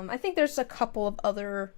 I think there's a couple of other,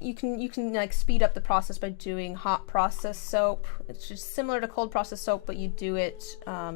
you can like speed up the process by doing hot process soap. It's just similar to cold process soap, but you do it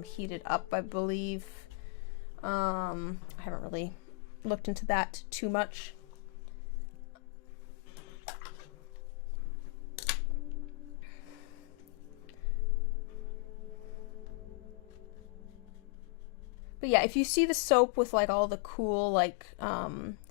heated up, I believe. I haven't really looked into that too much. But But yeah, if you see the soap with like all the cool like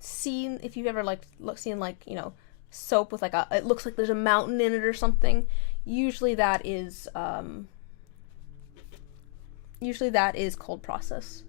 scene, if you've ever like seen like, you know, soap with like it looks like there's a mountain in it or something, usually that is cold process.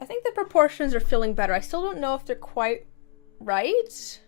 I think the proportions are feeling better. I still don't know if they're quite right.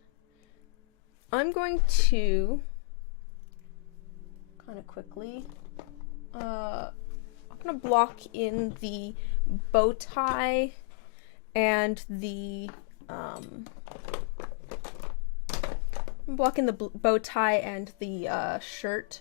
I'm going to kind of quickly, I'm going to block in the bow tie and the, block in the bow tie and the shirt.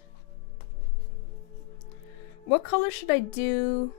What color should I do?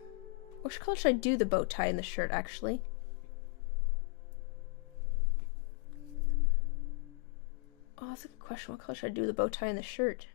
Which color should I do the bow tie and the shirt, actually? Oh, that's a good question. What color should I do the bow tie and the shirt?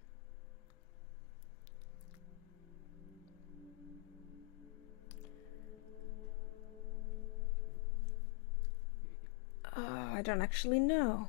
I don't actually know.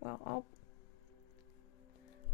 Well,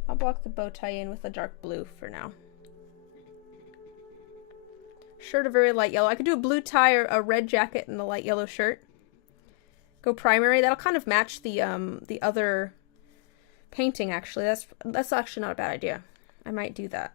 I'll block the bow tie in with a dark blue for now. Shirt a very light yellow. I could do a blue tie or a red jacket and a light yellow shirt. Go primary. That'll kind of match the other painting, actually. That's actually not a bad idea. I might do that.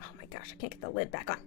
Oh my gosh, I can't get the lid back on.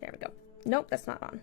There we go. Nope, that's not on.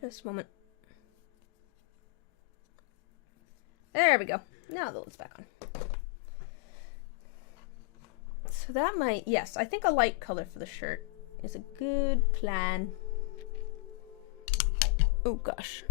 Just a moment. There we go. Now the lid's back on. So that might, yes, I think a light color for the shirt is a good plan. Oh gosh.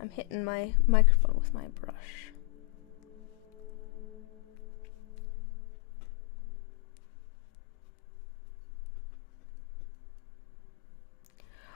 I'm hitting my microphone with my brush.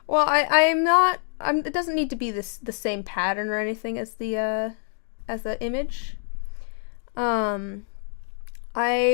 Well, it doesn't need to be the same pattern or anything as the image. I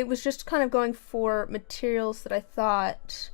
was just kind of going for materials that I thought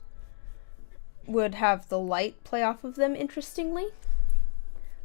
would have the light play off of them interestingly.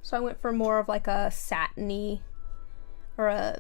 So I went for more of like a satiny, or a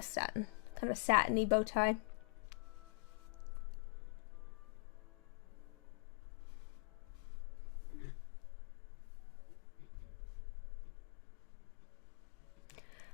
satin, kind of a satiny bow tie.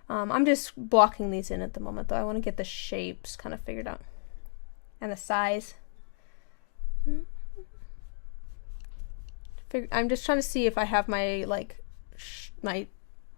I'm just blocking these in at the moment, though. I want to get the shapes kind of figured out. And the size. I'm just trying to see if I have my, like, my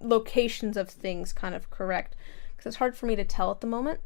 locations of things kind of correct. Because it's hard for me to tell at the moment.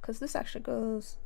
Because this actually goes...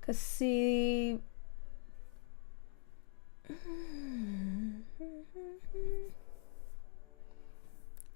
Because see...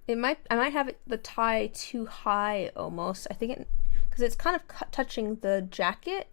I might have the tie too high almost. I think because it's kind of touching the jacket.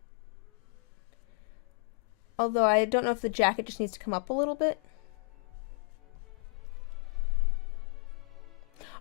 Although I don't know if the jacket just needs to come up a little bit.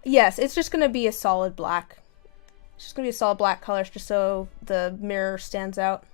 Yes, it's just going to be a solid black. It's just going to be a solid black color just so the mirror stands out.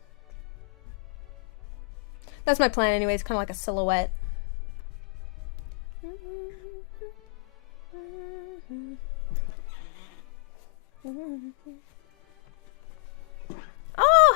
That's my plan anyways, kind of like a silhouette. Oh,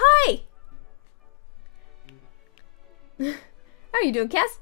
hi! How are you doing, Cass?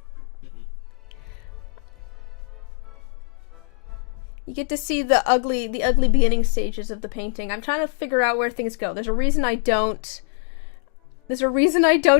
You get to see the ugly beginning stages of the painting. I'm trying to figure out where things go. There's a reason I don't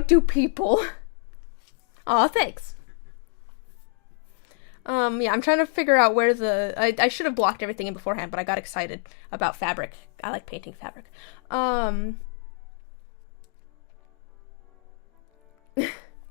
do people. Aw, thanks. Yeah, I'm trying to figure out where I should have blocked everything in beforehand, but I got excited about fabric. I like painting fabric.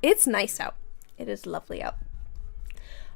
It's nice out. It is lovely out.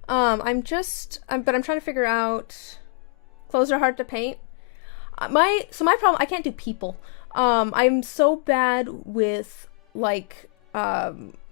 But I'm trying to figure out, clothes are hard to paint. My problem, I can't do people. I'm so bad with, like,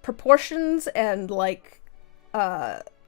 proportions and, like,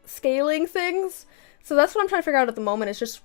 scaling things. So that's what I'm trying to figure out at the moment, is just,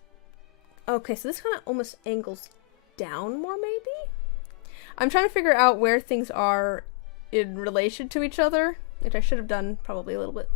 okay, so this kind of almost angles down more, maybe? I'm trying to figure out where things are in relation to each other, which I should have done probably a little bit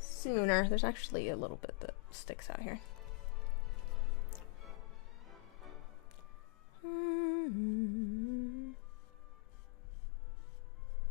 sooner. There's actually a little bit that sticks out here.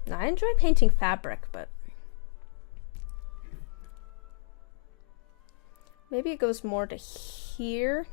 Now, I enjoy painting fabric, but maybe it goes more to here.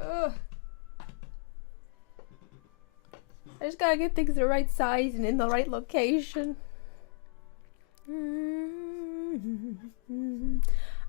Ugh. I just gotta get things the right size and in the right location. I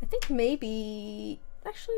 think maybe, actually,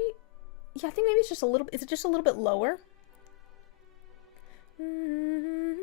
yeah, I think maybe it's just a little, is it just a little bit lower? It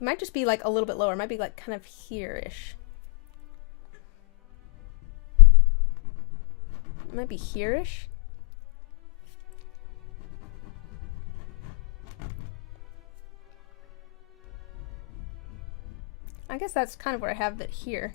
might just be like a little bit lower. It might be like kind of here-ish. It might be here-ish. I guess that's kind of where I have it here.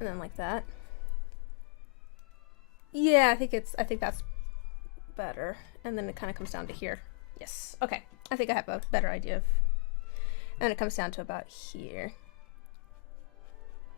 And then like that. Yeah, I think that's better. And then it kind of comes down to here. Yes. Okay. I think I have a better idea of. And it comes down to about here.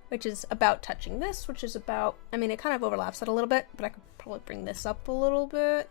Which is about touching this, which is about, I mean, it kind of overlaps it a little bit, but I could probably bring this up a little bit.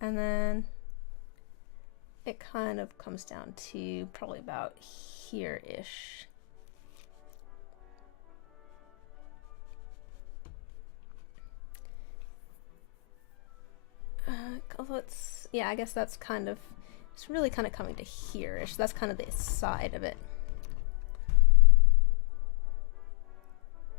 And then it kind of comes down to probably about here-ish. Yeah, I guess that's kind of, it's really kind of coming to here-ish. That's kind of the side of it.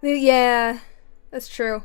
Yeah, that's true.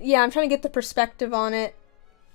Yeah, I'm trying to get the perspective on it,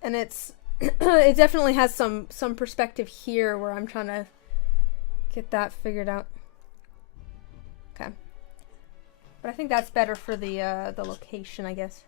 and it's it definitely has some perspective here where I'm trying to get that figured out. Okay, but I think that's better for the location, I guess.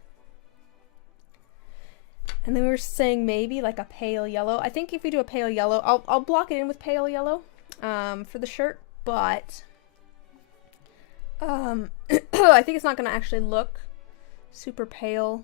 And then we were saying maybe like a pale yellow. I think if we do a pale yellow, I'll block it in with pale yellow for the shirt, but I think it's not gonna actually look super pale.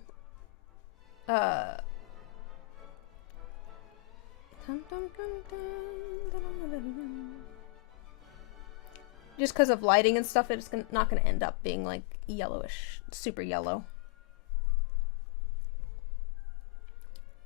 Just because of lighting and stuff, it's not gonna end up being like yellowish, super yellow.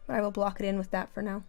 But I will block it in with that for now.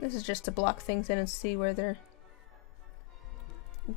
This is just to block things in and see where they're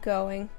going.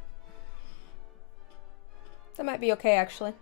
That might be okay, actually.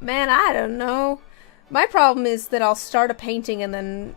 Man, I don't know. My problem is that I'll start a painting and then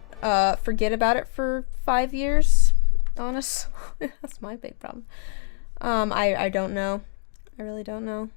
forget about it for 5 years. Honestly, that's my big problem. I don't know. I really don't know.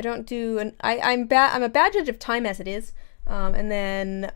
I don't do an I'm a bad judge of time as it is. And then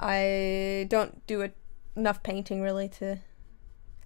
I don't do enough painting really to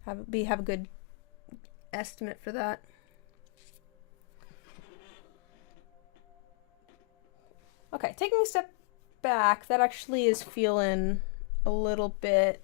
have a good estimate for that. Okay, taking a step back, that actually is feeling a little bit,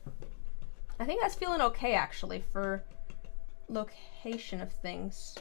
I think that's feeling okay actually for location of things.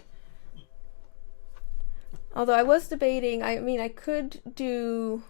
Although I was debating, I mean I could do,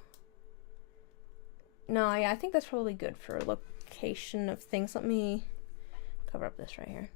no, yeah, I think that's probably good for location of things. Let me cover up this right here.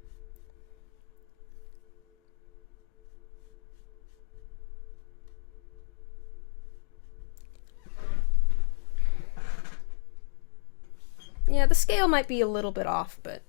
Yeah, the scale might be a little bit off, but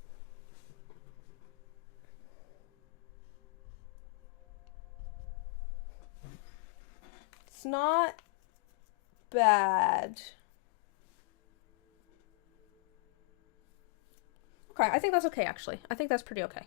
it's not bad. Okay, I think that's okay actually. I think that's pretty okay.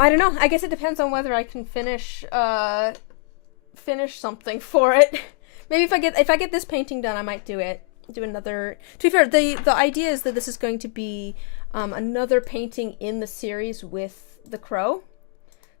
I don't know. I guess it depends on whether I can finish something for it. Maybe if I get this painting done, I might do another. To be fair, the idea is that this is going to be another painting in the series with the crow.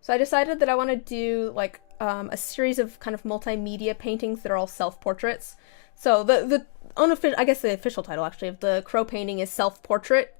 So I decided that I want to do like a series of kind of multimedia paintings that are all self-portraits. So the unofficial, I guess the official title actually of the crow painting is self-portrait.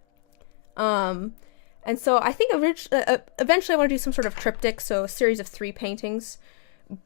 And so I think eventually I want to do some sort of triptych, so a series of 3 paintings.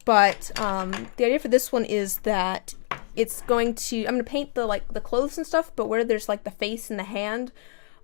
But the idea for this one is that it's going to, I'm going to paint the clothes and stuff, but where there's like the face and the hand,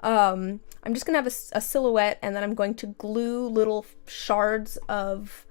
I'm just going to have a silhouette, and then I'm going to glue little shards of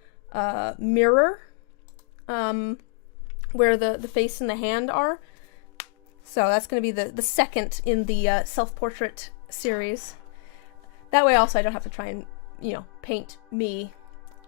mirror where the face and the hand are. So that's going to be the second in the self-portrait series. That way also I don't have to try and, paint me.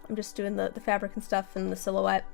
I'm just doing the fabric and stuff and the silhouette.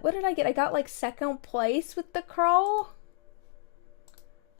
What did I get? I got like 2nd place with the crow.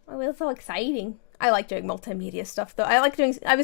Oh, that's all exciting. I like doing multimedia stuff though. I was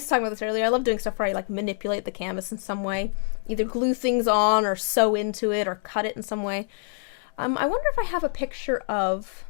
talking about this earlier, I love doing stuff where I like manipulate the canvas in some way. Either glue things on or sew into it or cut it in some way. I wonder if I have a picture of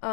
the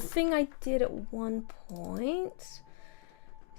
thing I did at one point. Let's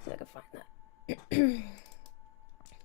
see if I can find that.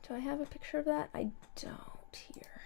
Do I have a picture of that? I don't here.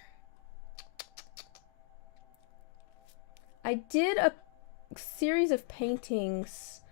I did a series of paintings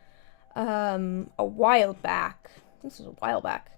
a while back. This was a while back.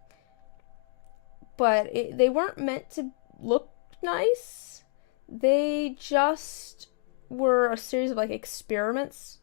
But they weren't meant to look nice. They just were a series of like experiments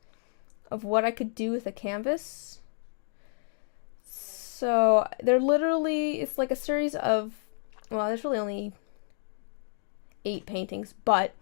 of what I could do with a canvas. So they're literally, it's like a series of, well, there's really only 8 paintings, but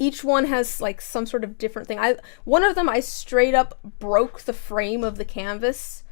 each one has like some sort of different thing. One of them I straight up broke the frame of the canvas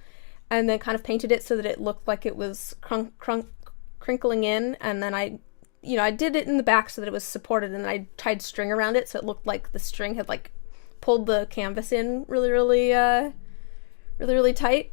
and then kind of painted it so that it looked like it was crinkling in, and then I did it in the back so that it was supported, and I tied string around it so it looked like the string had like pulled the canvas in really tight.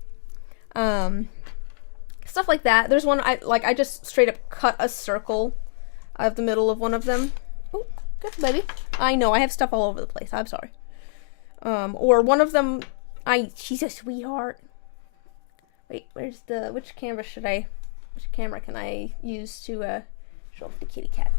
Stuff like that. There's one I just straight up cut a circle out of the middle of one of them. Oh, good baby. I know I have stuff all over the place. I'm sorry. Or one of them, she's a sweetheart. Wait, which camera can I use to show off the kitty cat?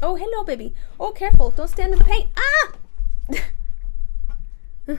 Oh, hello, baby. Oh, careful. Don't stand in the paint. Ah!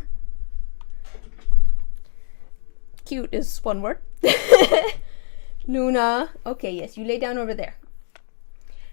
Cute is one word. Luna. Okay, yes, you lay down over there.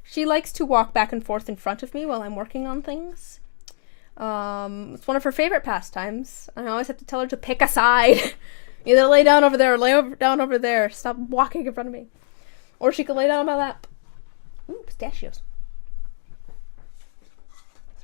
She likes to walk back and forth in front of me while I'm working on things. It's one of her favorite pastimes. I always have to tell her to pick a side. Either lay down over there or down over there. Stop walking in front of me. Or she could lay down on my lap. Ooh, pistachios.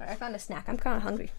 Sorry, I found a snack. I'm kind of hungry.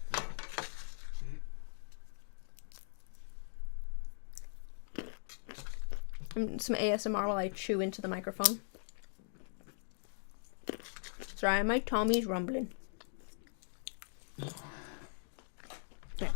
Some ASMR while I chew into the microphone. Sorry, my tummy's rumbling. Yeah.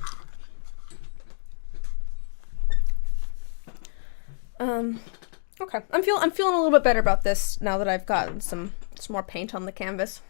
Okay. I'm feeling a little bit better about this now that I've gotten some more paint on the canvas.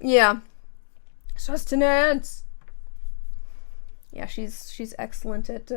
Yeah. Sustenance. Yeah, she's excellent at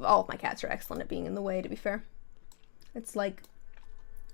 all of my cats are excellent at being in the way, to be fair. It's like,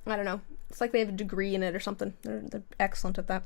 I don't know. It's like they have a degree in it or something. They're excellent at that.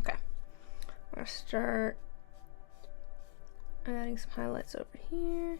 Okay. I'm gonna start adding some highlights over here.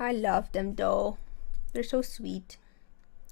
I love them though. They're so sweet.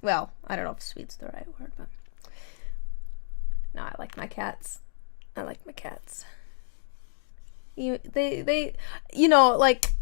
Well, I don't know if sweet's the right word, but no, I like my cats. I like my cats. They you know, like,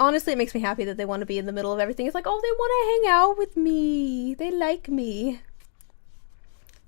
honestly, it makes me happy that they want to be in the middle of everything. It's like, oh, they want to hang out with me. They like me.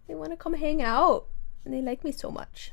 They want to come hang out. And they like me so much.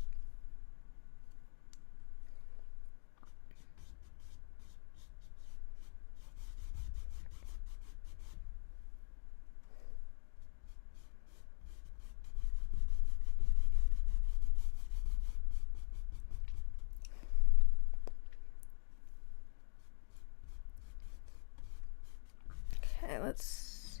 Okay, let's...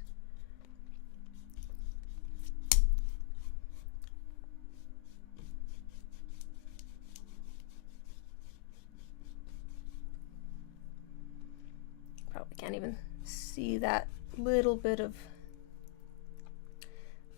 Probably can't even see that little bit of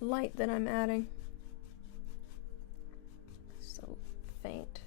light that I'm adding. So faint.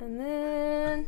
And then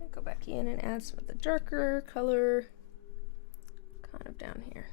I go back in and add some of the darker color kind of down here.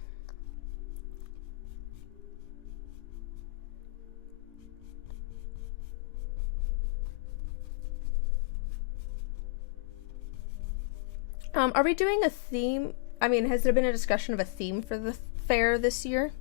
Are we doing a theme? I mean, has there been a discussion of a theme for the fair this year?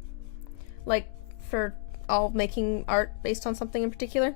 Like, for all making art based on something in particular?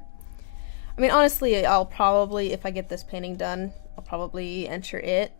I mean, honestly, I'll probably, if I get this painting done, I'll probably enter it,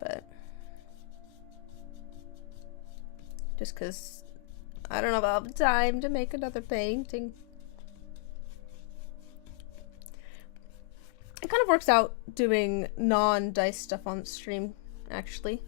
but just because I don't know if I'll have time to make another painting. It kind of works out doing non-dice stuff on stream, actually.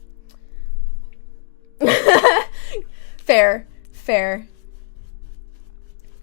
Fair. Fair.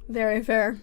Very fair.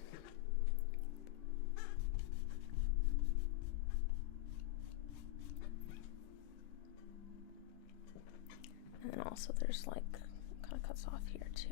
And then also there's like, kind of cuts off here too.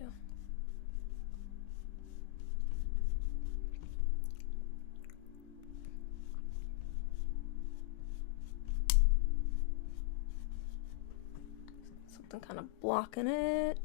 Something kind of blocking it.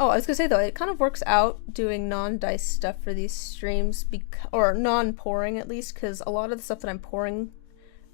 Oh, I was gonna say though, it kind of works out doing non-dice stuff for these streams, or non-pouring at least, because a lot of the stuff that I'm pouring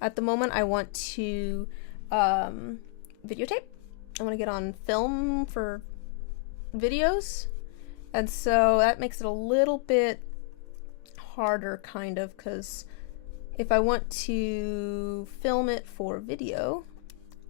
at the moment, I want to videotape. I want to get on film for videos, and so that makes it a little bit harder, kind of, because if I want to film it for video,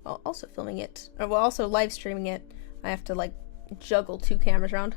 while also filming it, or while also live streaming it, I have to like juggle two cameras around.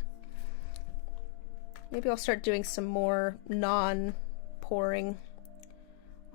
Maybe I'll start doing some more non-pouring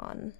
on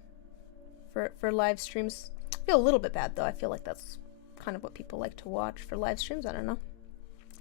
for live streams. I feel a little bit bad though. I feel like that's kind of what people like to watch for live streams. I don't know.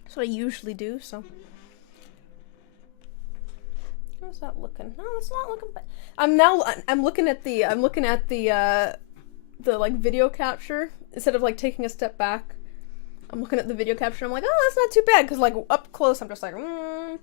That's what I usually do, so. How's that looking? No, it's not looking bad. I'm looking at the like video capture instead of like taking a step back. I'm looking at the video capture and I'm like, oh, that's not too bad, because like up close I'm just like, I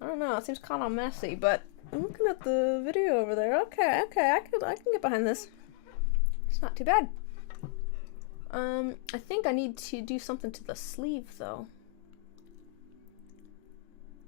don't know, it seems kind of messy, but I'm looking at the video over there. Okay, I can get behind this. It's not too bad. I think I need to do something to the sleeve though.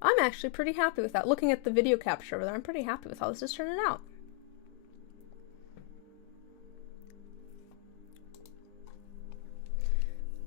I'm actually pretty happy with that. Looking at the video capture over there, I'm pretty happy with how this is turning out.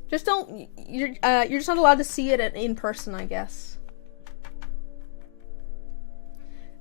Just don't, you're just not allowed to see it in person, I guess.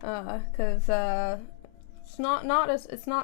Cause, it's not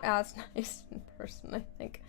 as nice in person, I think.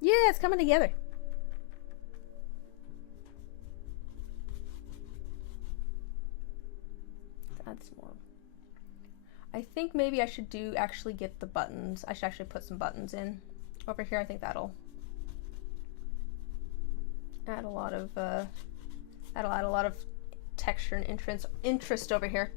Yeah, it's coming together. That's more. I think maybe I should actually get the buttons. I should actually put some buttons in over here. I think that'll add a lot of add a lot of texture and interest over here.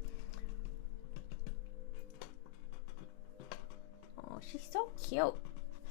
Oh, she's so cute.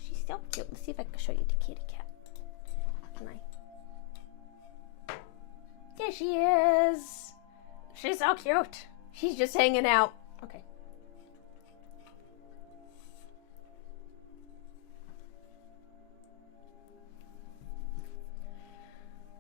She's so cute. Let's see if I can show you the kitty cat. Can I? There she is. She's so cute. She's just hanging out. Okay.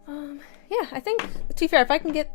Yeah, I think, to be fair, if I can get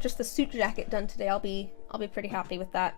just the suit jacket done today, I'll be pretty happy with that.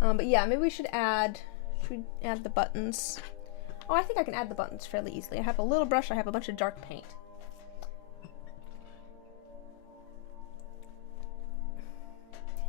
But yeah, maybe we should add the buttons. Oh, I think I can add the buttons fairly easily. I have a little brush, I have a bunch of dark paint.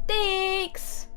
Thanks!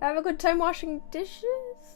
Have a good time washing dishes.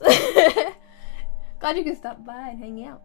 Glad you could stop by and hang out.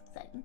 It's exciting.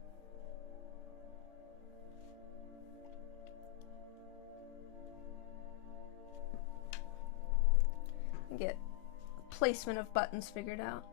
Get placement of buttons figured out.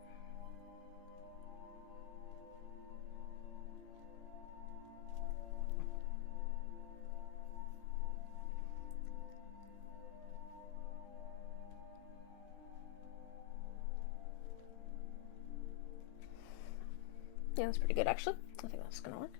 Yeah, that's pretty good actually. I think that's gonna work.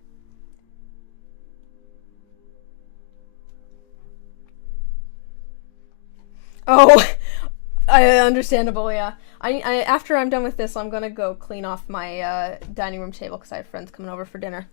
Oh, understandable, yeah. I after I'm done with this, I'm gonna go clean off my dining room table because I have friends coming over for dinner.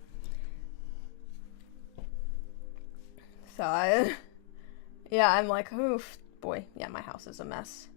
So I'm like, oof, boy, yeah, my house is a mess.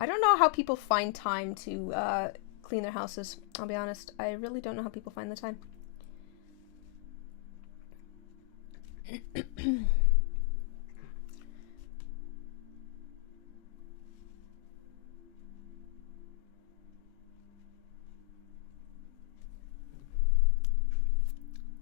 I don't know how people find time to clean their houses. I'll be honest, I really don't know how people find the time.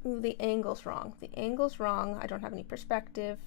Ooh, the angle's wrong. The angle's wrong. I don't have any perspective.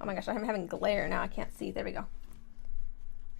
Oh my gosh, I'm having glare now. I can't see. There we go.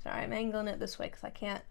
Sorry, I'm angling it this way because I can't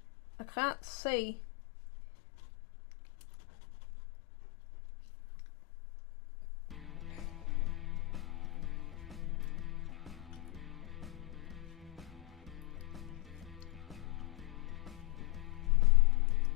see.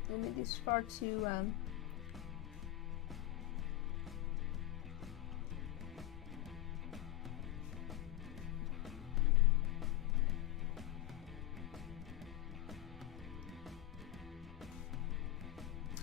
Maybe this is far too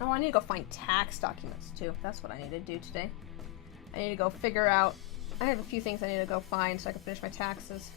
Oh, I need to go find tax documents too. That's what I need to do today. I need to go figure out. I have a few things I need to go find so I can finish my taxes.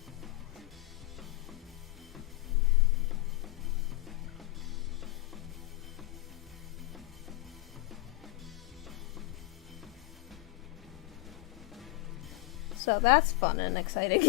So that's fun and exciting.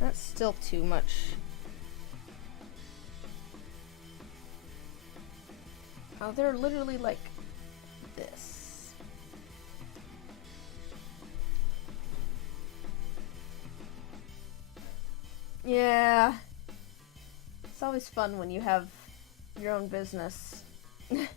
That's still too much. Oh, they're literally like this. Yeah. It's always fun when you have your own business. It's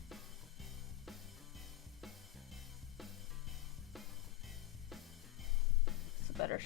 a better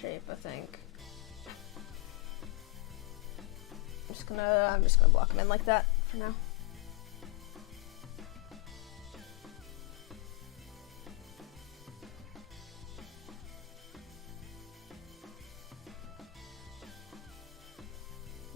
shape, I think. I'm just gonna block them in like that for now.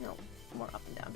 No, more up and down.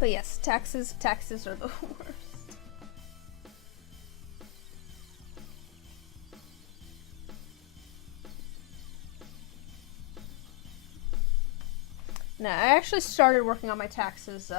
But yes, taxes are the worst. No, I actually started working on my taxes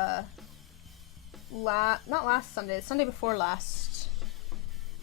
not last Sunday, the Sunday before last.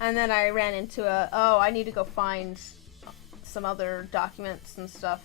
And then I ran into I need to go find some other documents and stuff.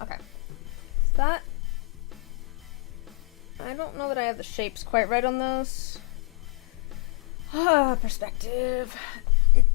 Okay. So that, I don't know that I have the shapes quite right on those. Perspective.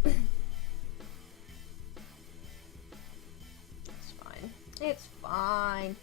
It's fine. It's fine.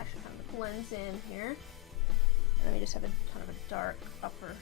Actually kind of blends in here. And then we just have a kind of a dark upper.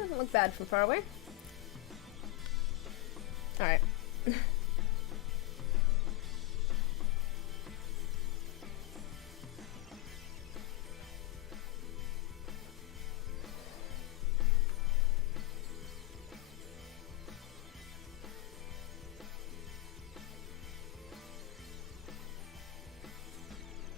Doesn't look bad from far away. Alright.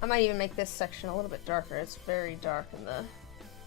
I might even make this section a little bit darker. It's very dark in the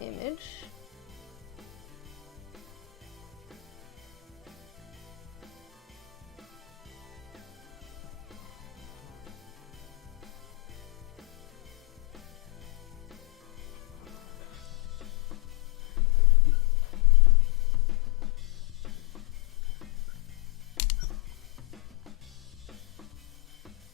image.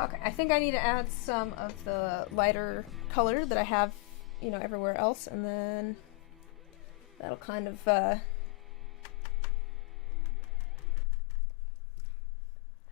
Okay, I think I need to add some of the lighter color that I have, you know, everywhere else, and then that'll kind of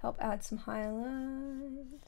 help add some highlights.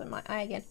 In my eye again.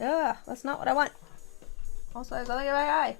Ugh, that's not what I want. Also, I got my eye.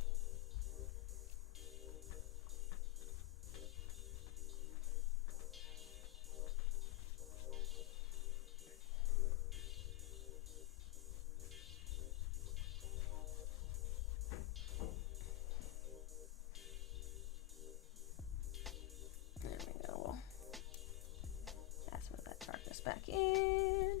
Back in.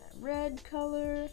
That red color.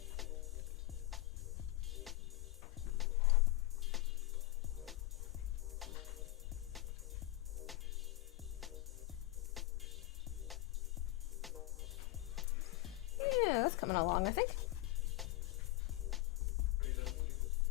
Yeah, that's coming along, I think.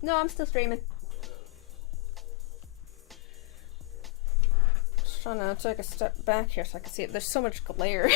No, I'm still streaming. Trying to take a step back here so I can see it. There's so much glare.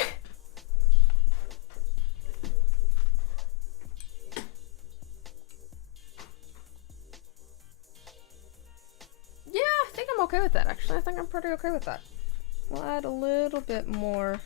Yeah, I think I'm okay with that, actually. I think I'm pretty okay with that. We'll add a little bit more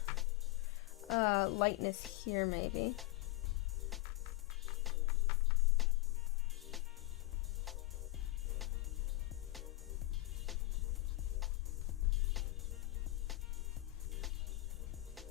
lightness here, maybe.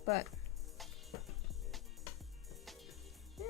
But yeah,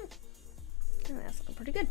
that's looking pretty good.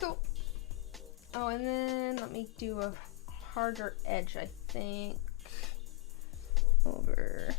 Cool. Oh, and then let me do a harder edge, I think, over here.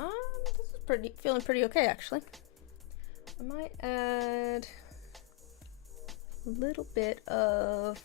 Oh. This is feeling pretty okay, actually. I might add a little bit of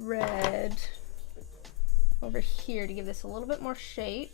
red over here to give this a little bit more shape.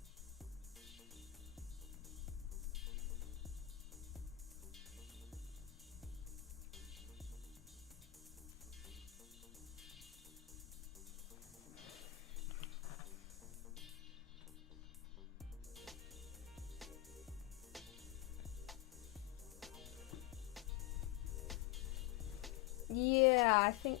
Yeah, I think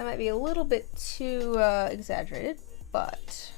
That might be a little bit too exaggerated, but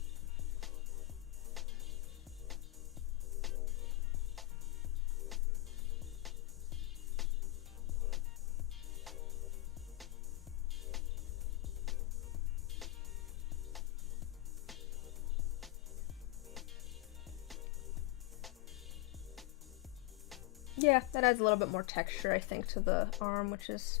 yeah, that adds a little bit more texture, I think, to the arm, which is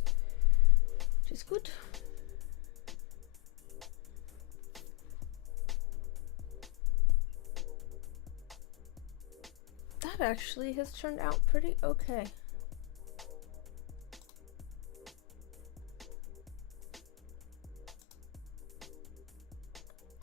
good. That actually has turned out pretty okay.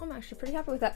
I'm actually pretty happy with that.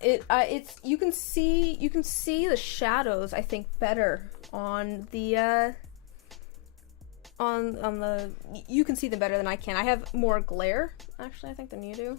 It's you can see the shadows, I think, better on the on the, you can see them better than I can. I have more glare, actually, I think, than you do.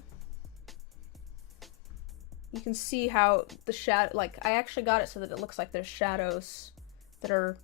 You can see how the shadow, like, I actually got it so that it looks like there's shadows that are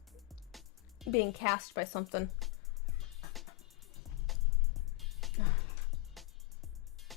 being cast by something.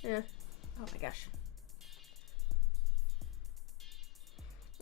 Yeah. Oh my gosh.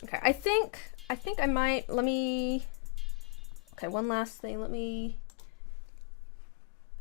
Okay, I think I might, let me, okay, one last thing, let me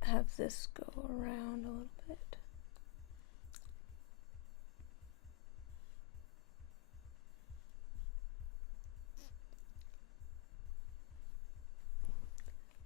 have this go around a little bit.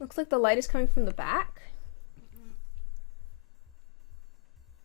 Looks like the light is coming from the back.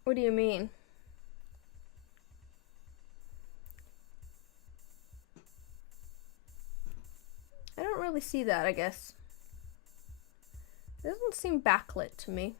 What do you mean? I don't really see that, I guess. It doesn't seem backlit to me.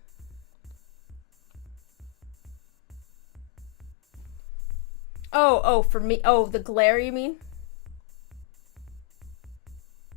Oh, for me. Oh, the glare, you mean?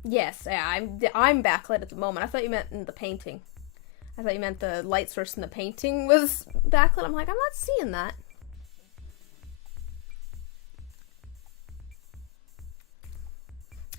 Yes, yeah, I'm backlit at the moment. I thought you meant in the painting. I thought you meant the light source in the painting was backlit. I'm like, I'm not seeing that.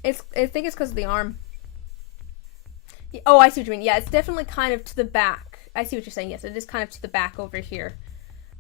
I think it's because of the arm. Oh, I see what you mean. Yeah, it's definitely kind of to the back. I see what you're saying. Yes, it is kind of to the back over here.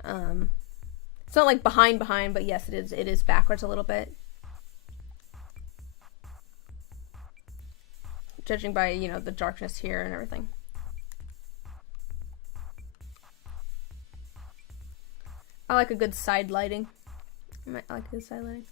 It's not like behind, but yes, it is. It is backwards a little bit. Judging by, you know, the darkness here and everything. I like a good side lighting. I like a good side lighting.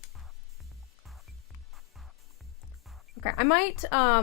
Okay, I might, I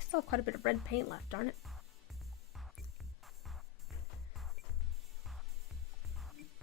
still have quite a bit of red paint left, darn it.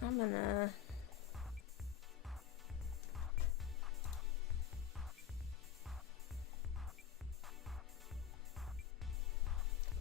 I'm gonna...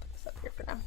put this up here for now.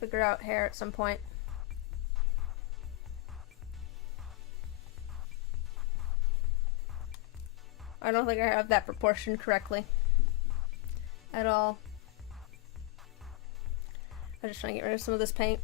Figure out hair at some point. I don't think I have that proportion correctly at all. I'm just trying to get rid of some of this paint.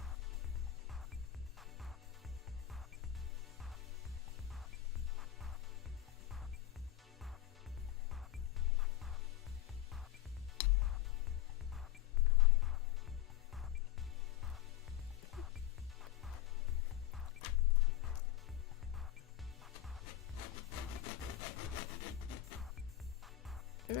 Nah.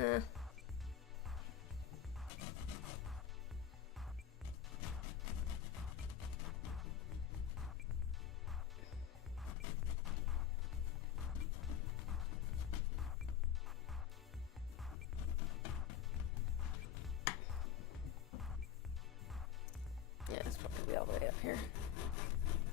Yeah, it's probably all the way up here.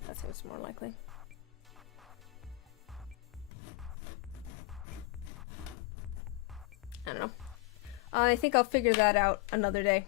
That seems more likely. I don't know. I think I'll figure that out another day.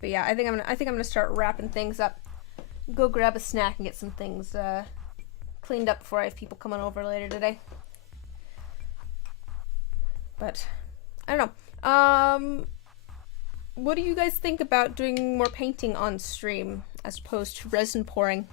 But yeah, I think I'm gonna start wrapping things up. Go grab a snack and get some things cleaned up before I have people coming over later today. But I don't know. What do you guys think about doing more painting on stream as opposed to resin pouring?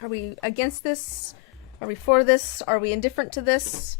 Are we against this? Are we for this? Are we indifferent to this?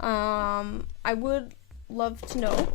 I would love to know.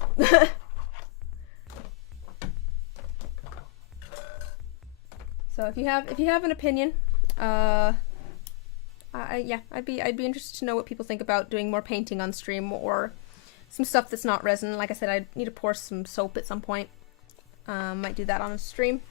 So if you have an opinion, yeah, I'd be interested to know what people think about doing more painting on stream or some stuff that's not resin. Like I said, I need to pour some soap at some point. Might do that on a stream.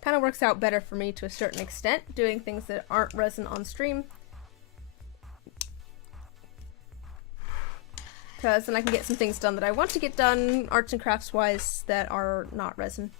Kind of works out better for me to a certain extent, doing things that aren't resin on stream. Because then I can get some things done that I want to get done, arts and crafts wise, that are not resin.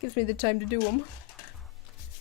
Gives me the time to do them.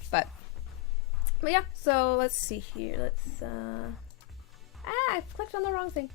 But yeah, so let's see here. Let's I clicked on the wrong thing.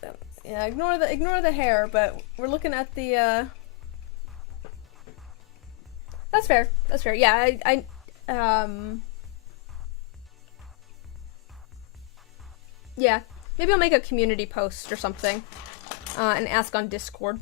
So, yeah, ignore the hair, but we're looking at the That's fair. That's fair. Yeah, yeah, maybe I'll make a community post or something and ask on Discord.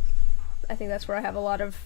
I think that's where I have a lot of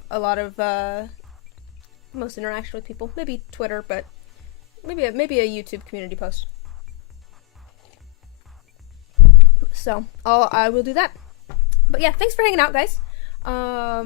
most interaction with people. Maybe Twitter, but maybe a YouTube community post. So I will do that. But yeah, thanks for hanging out, guys. A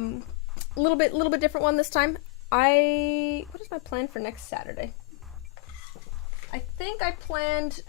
little bit different one this time. What is my plan for next Saturday? I think I planned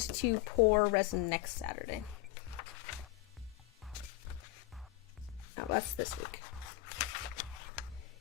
to pour resin next Saturday. Oh, that's this week.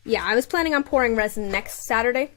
Yeah, I was planning on pouring resin next Saturday.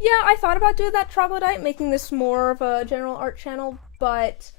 Yeah, I thought about doing that troglodyte, making this more of a general art channel, but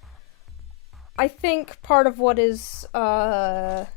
I think part of what is, and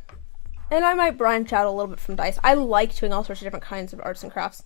I might branch out a little bit from dice. I like doing all sorts of different kinds of arts and crafts.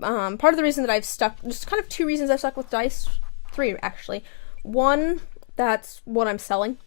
Part of the reason that I've stuck, just kind of two reasons I've stuck with dice, three actually. One, that's what I'm selling.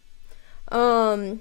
And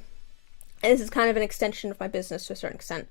this is kind of an extension of my business to a certain extent.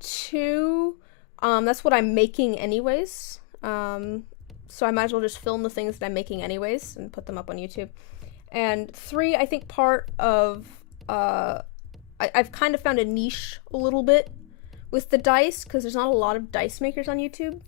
Two, that's what I'm making anyways. So I might as well just film the things that I'm making anyways and put them up on YouTube. And three, I think part of, I've kind of found a niche a little bit with the dice, because there's not a lot of dice makers on YouTube.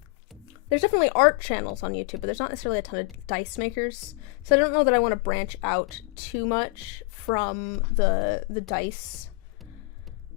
There's definitely art channels on YouTube, but there's not necessarily a ton of dice makers. So I don't know that I want to branch out too much from the dice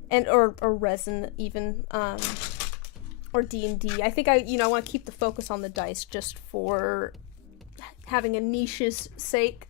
and or resin even, or D&D. I think I want to keep the focus on the dice just for having a niche's sake.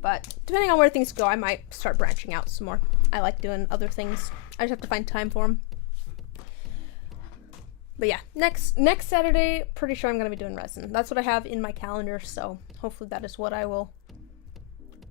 But depending on where things go, I might start branching out some more. I like doing other things. I just have to find time for them. But yeah, next Saturday, pretty sure I'm going to be doing resin. That's what I have in my calendar, so hopefully that is what I will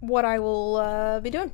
be doing.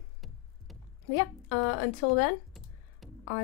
But yeah, until then, I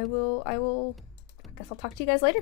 guess I'll talk to you guys later.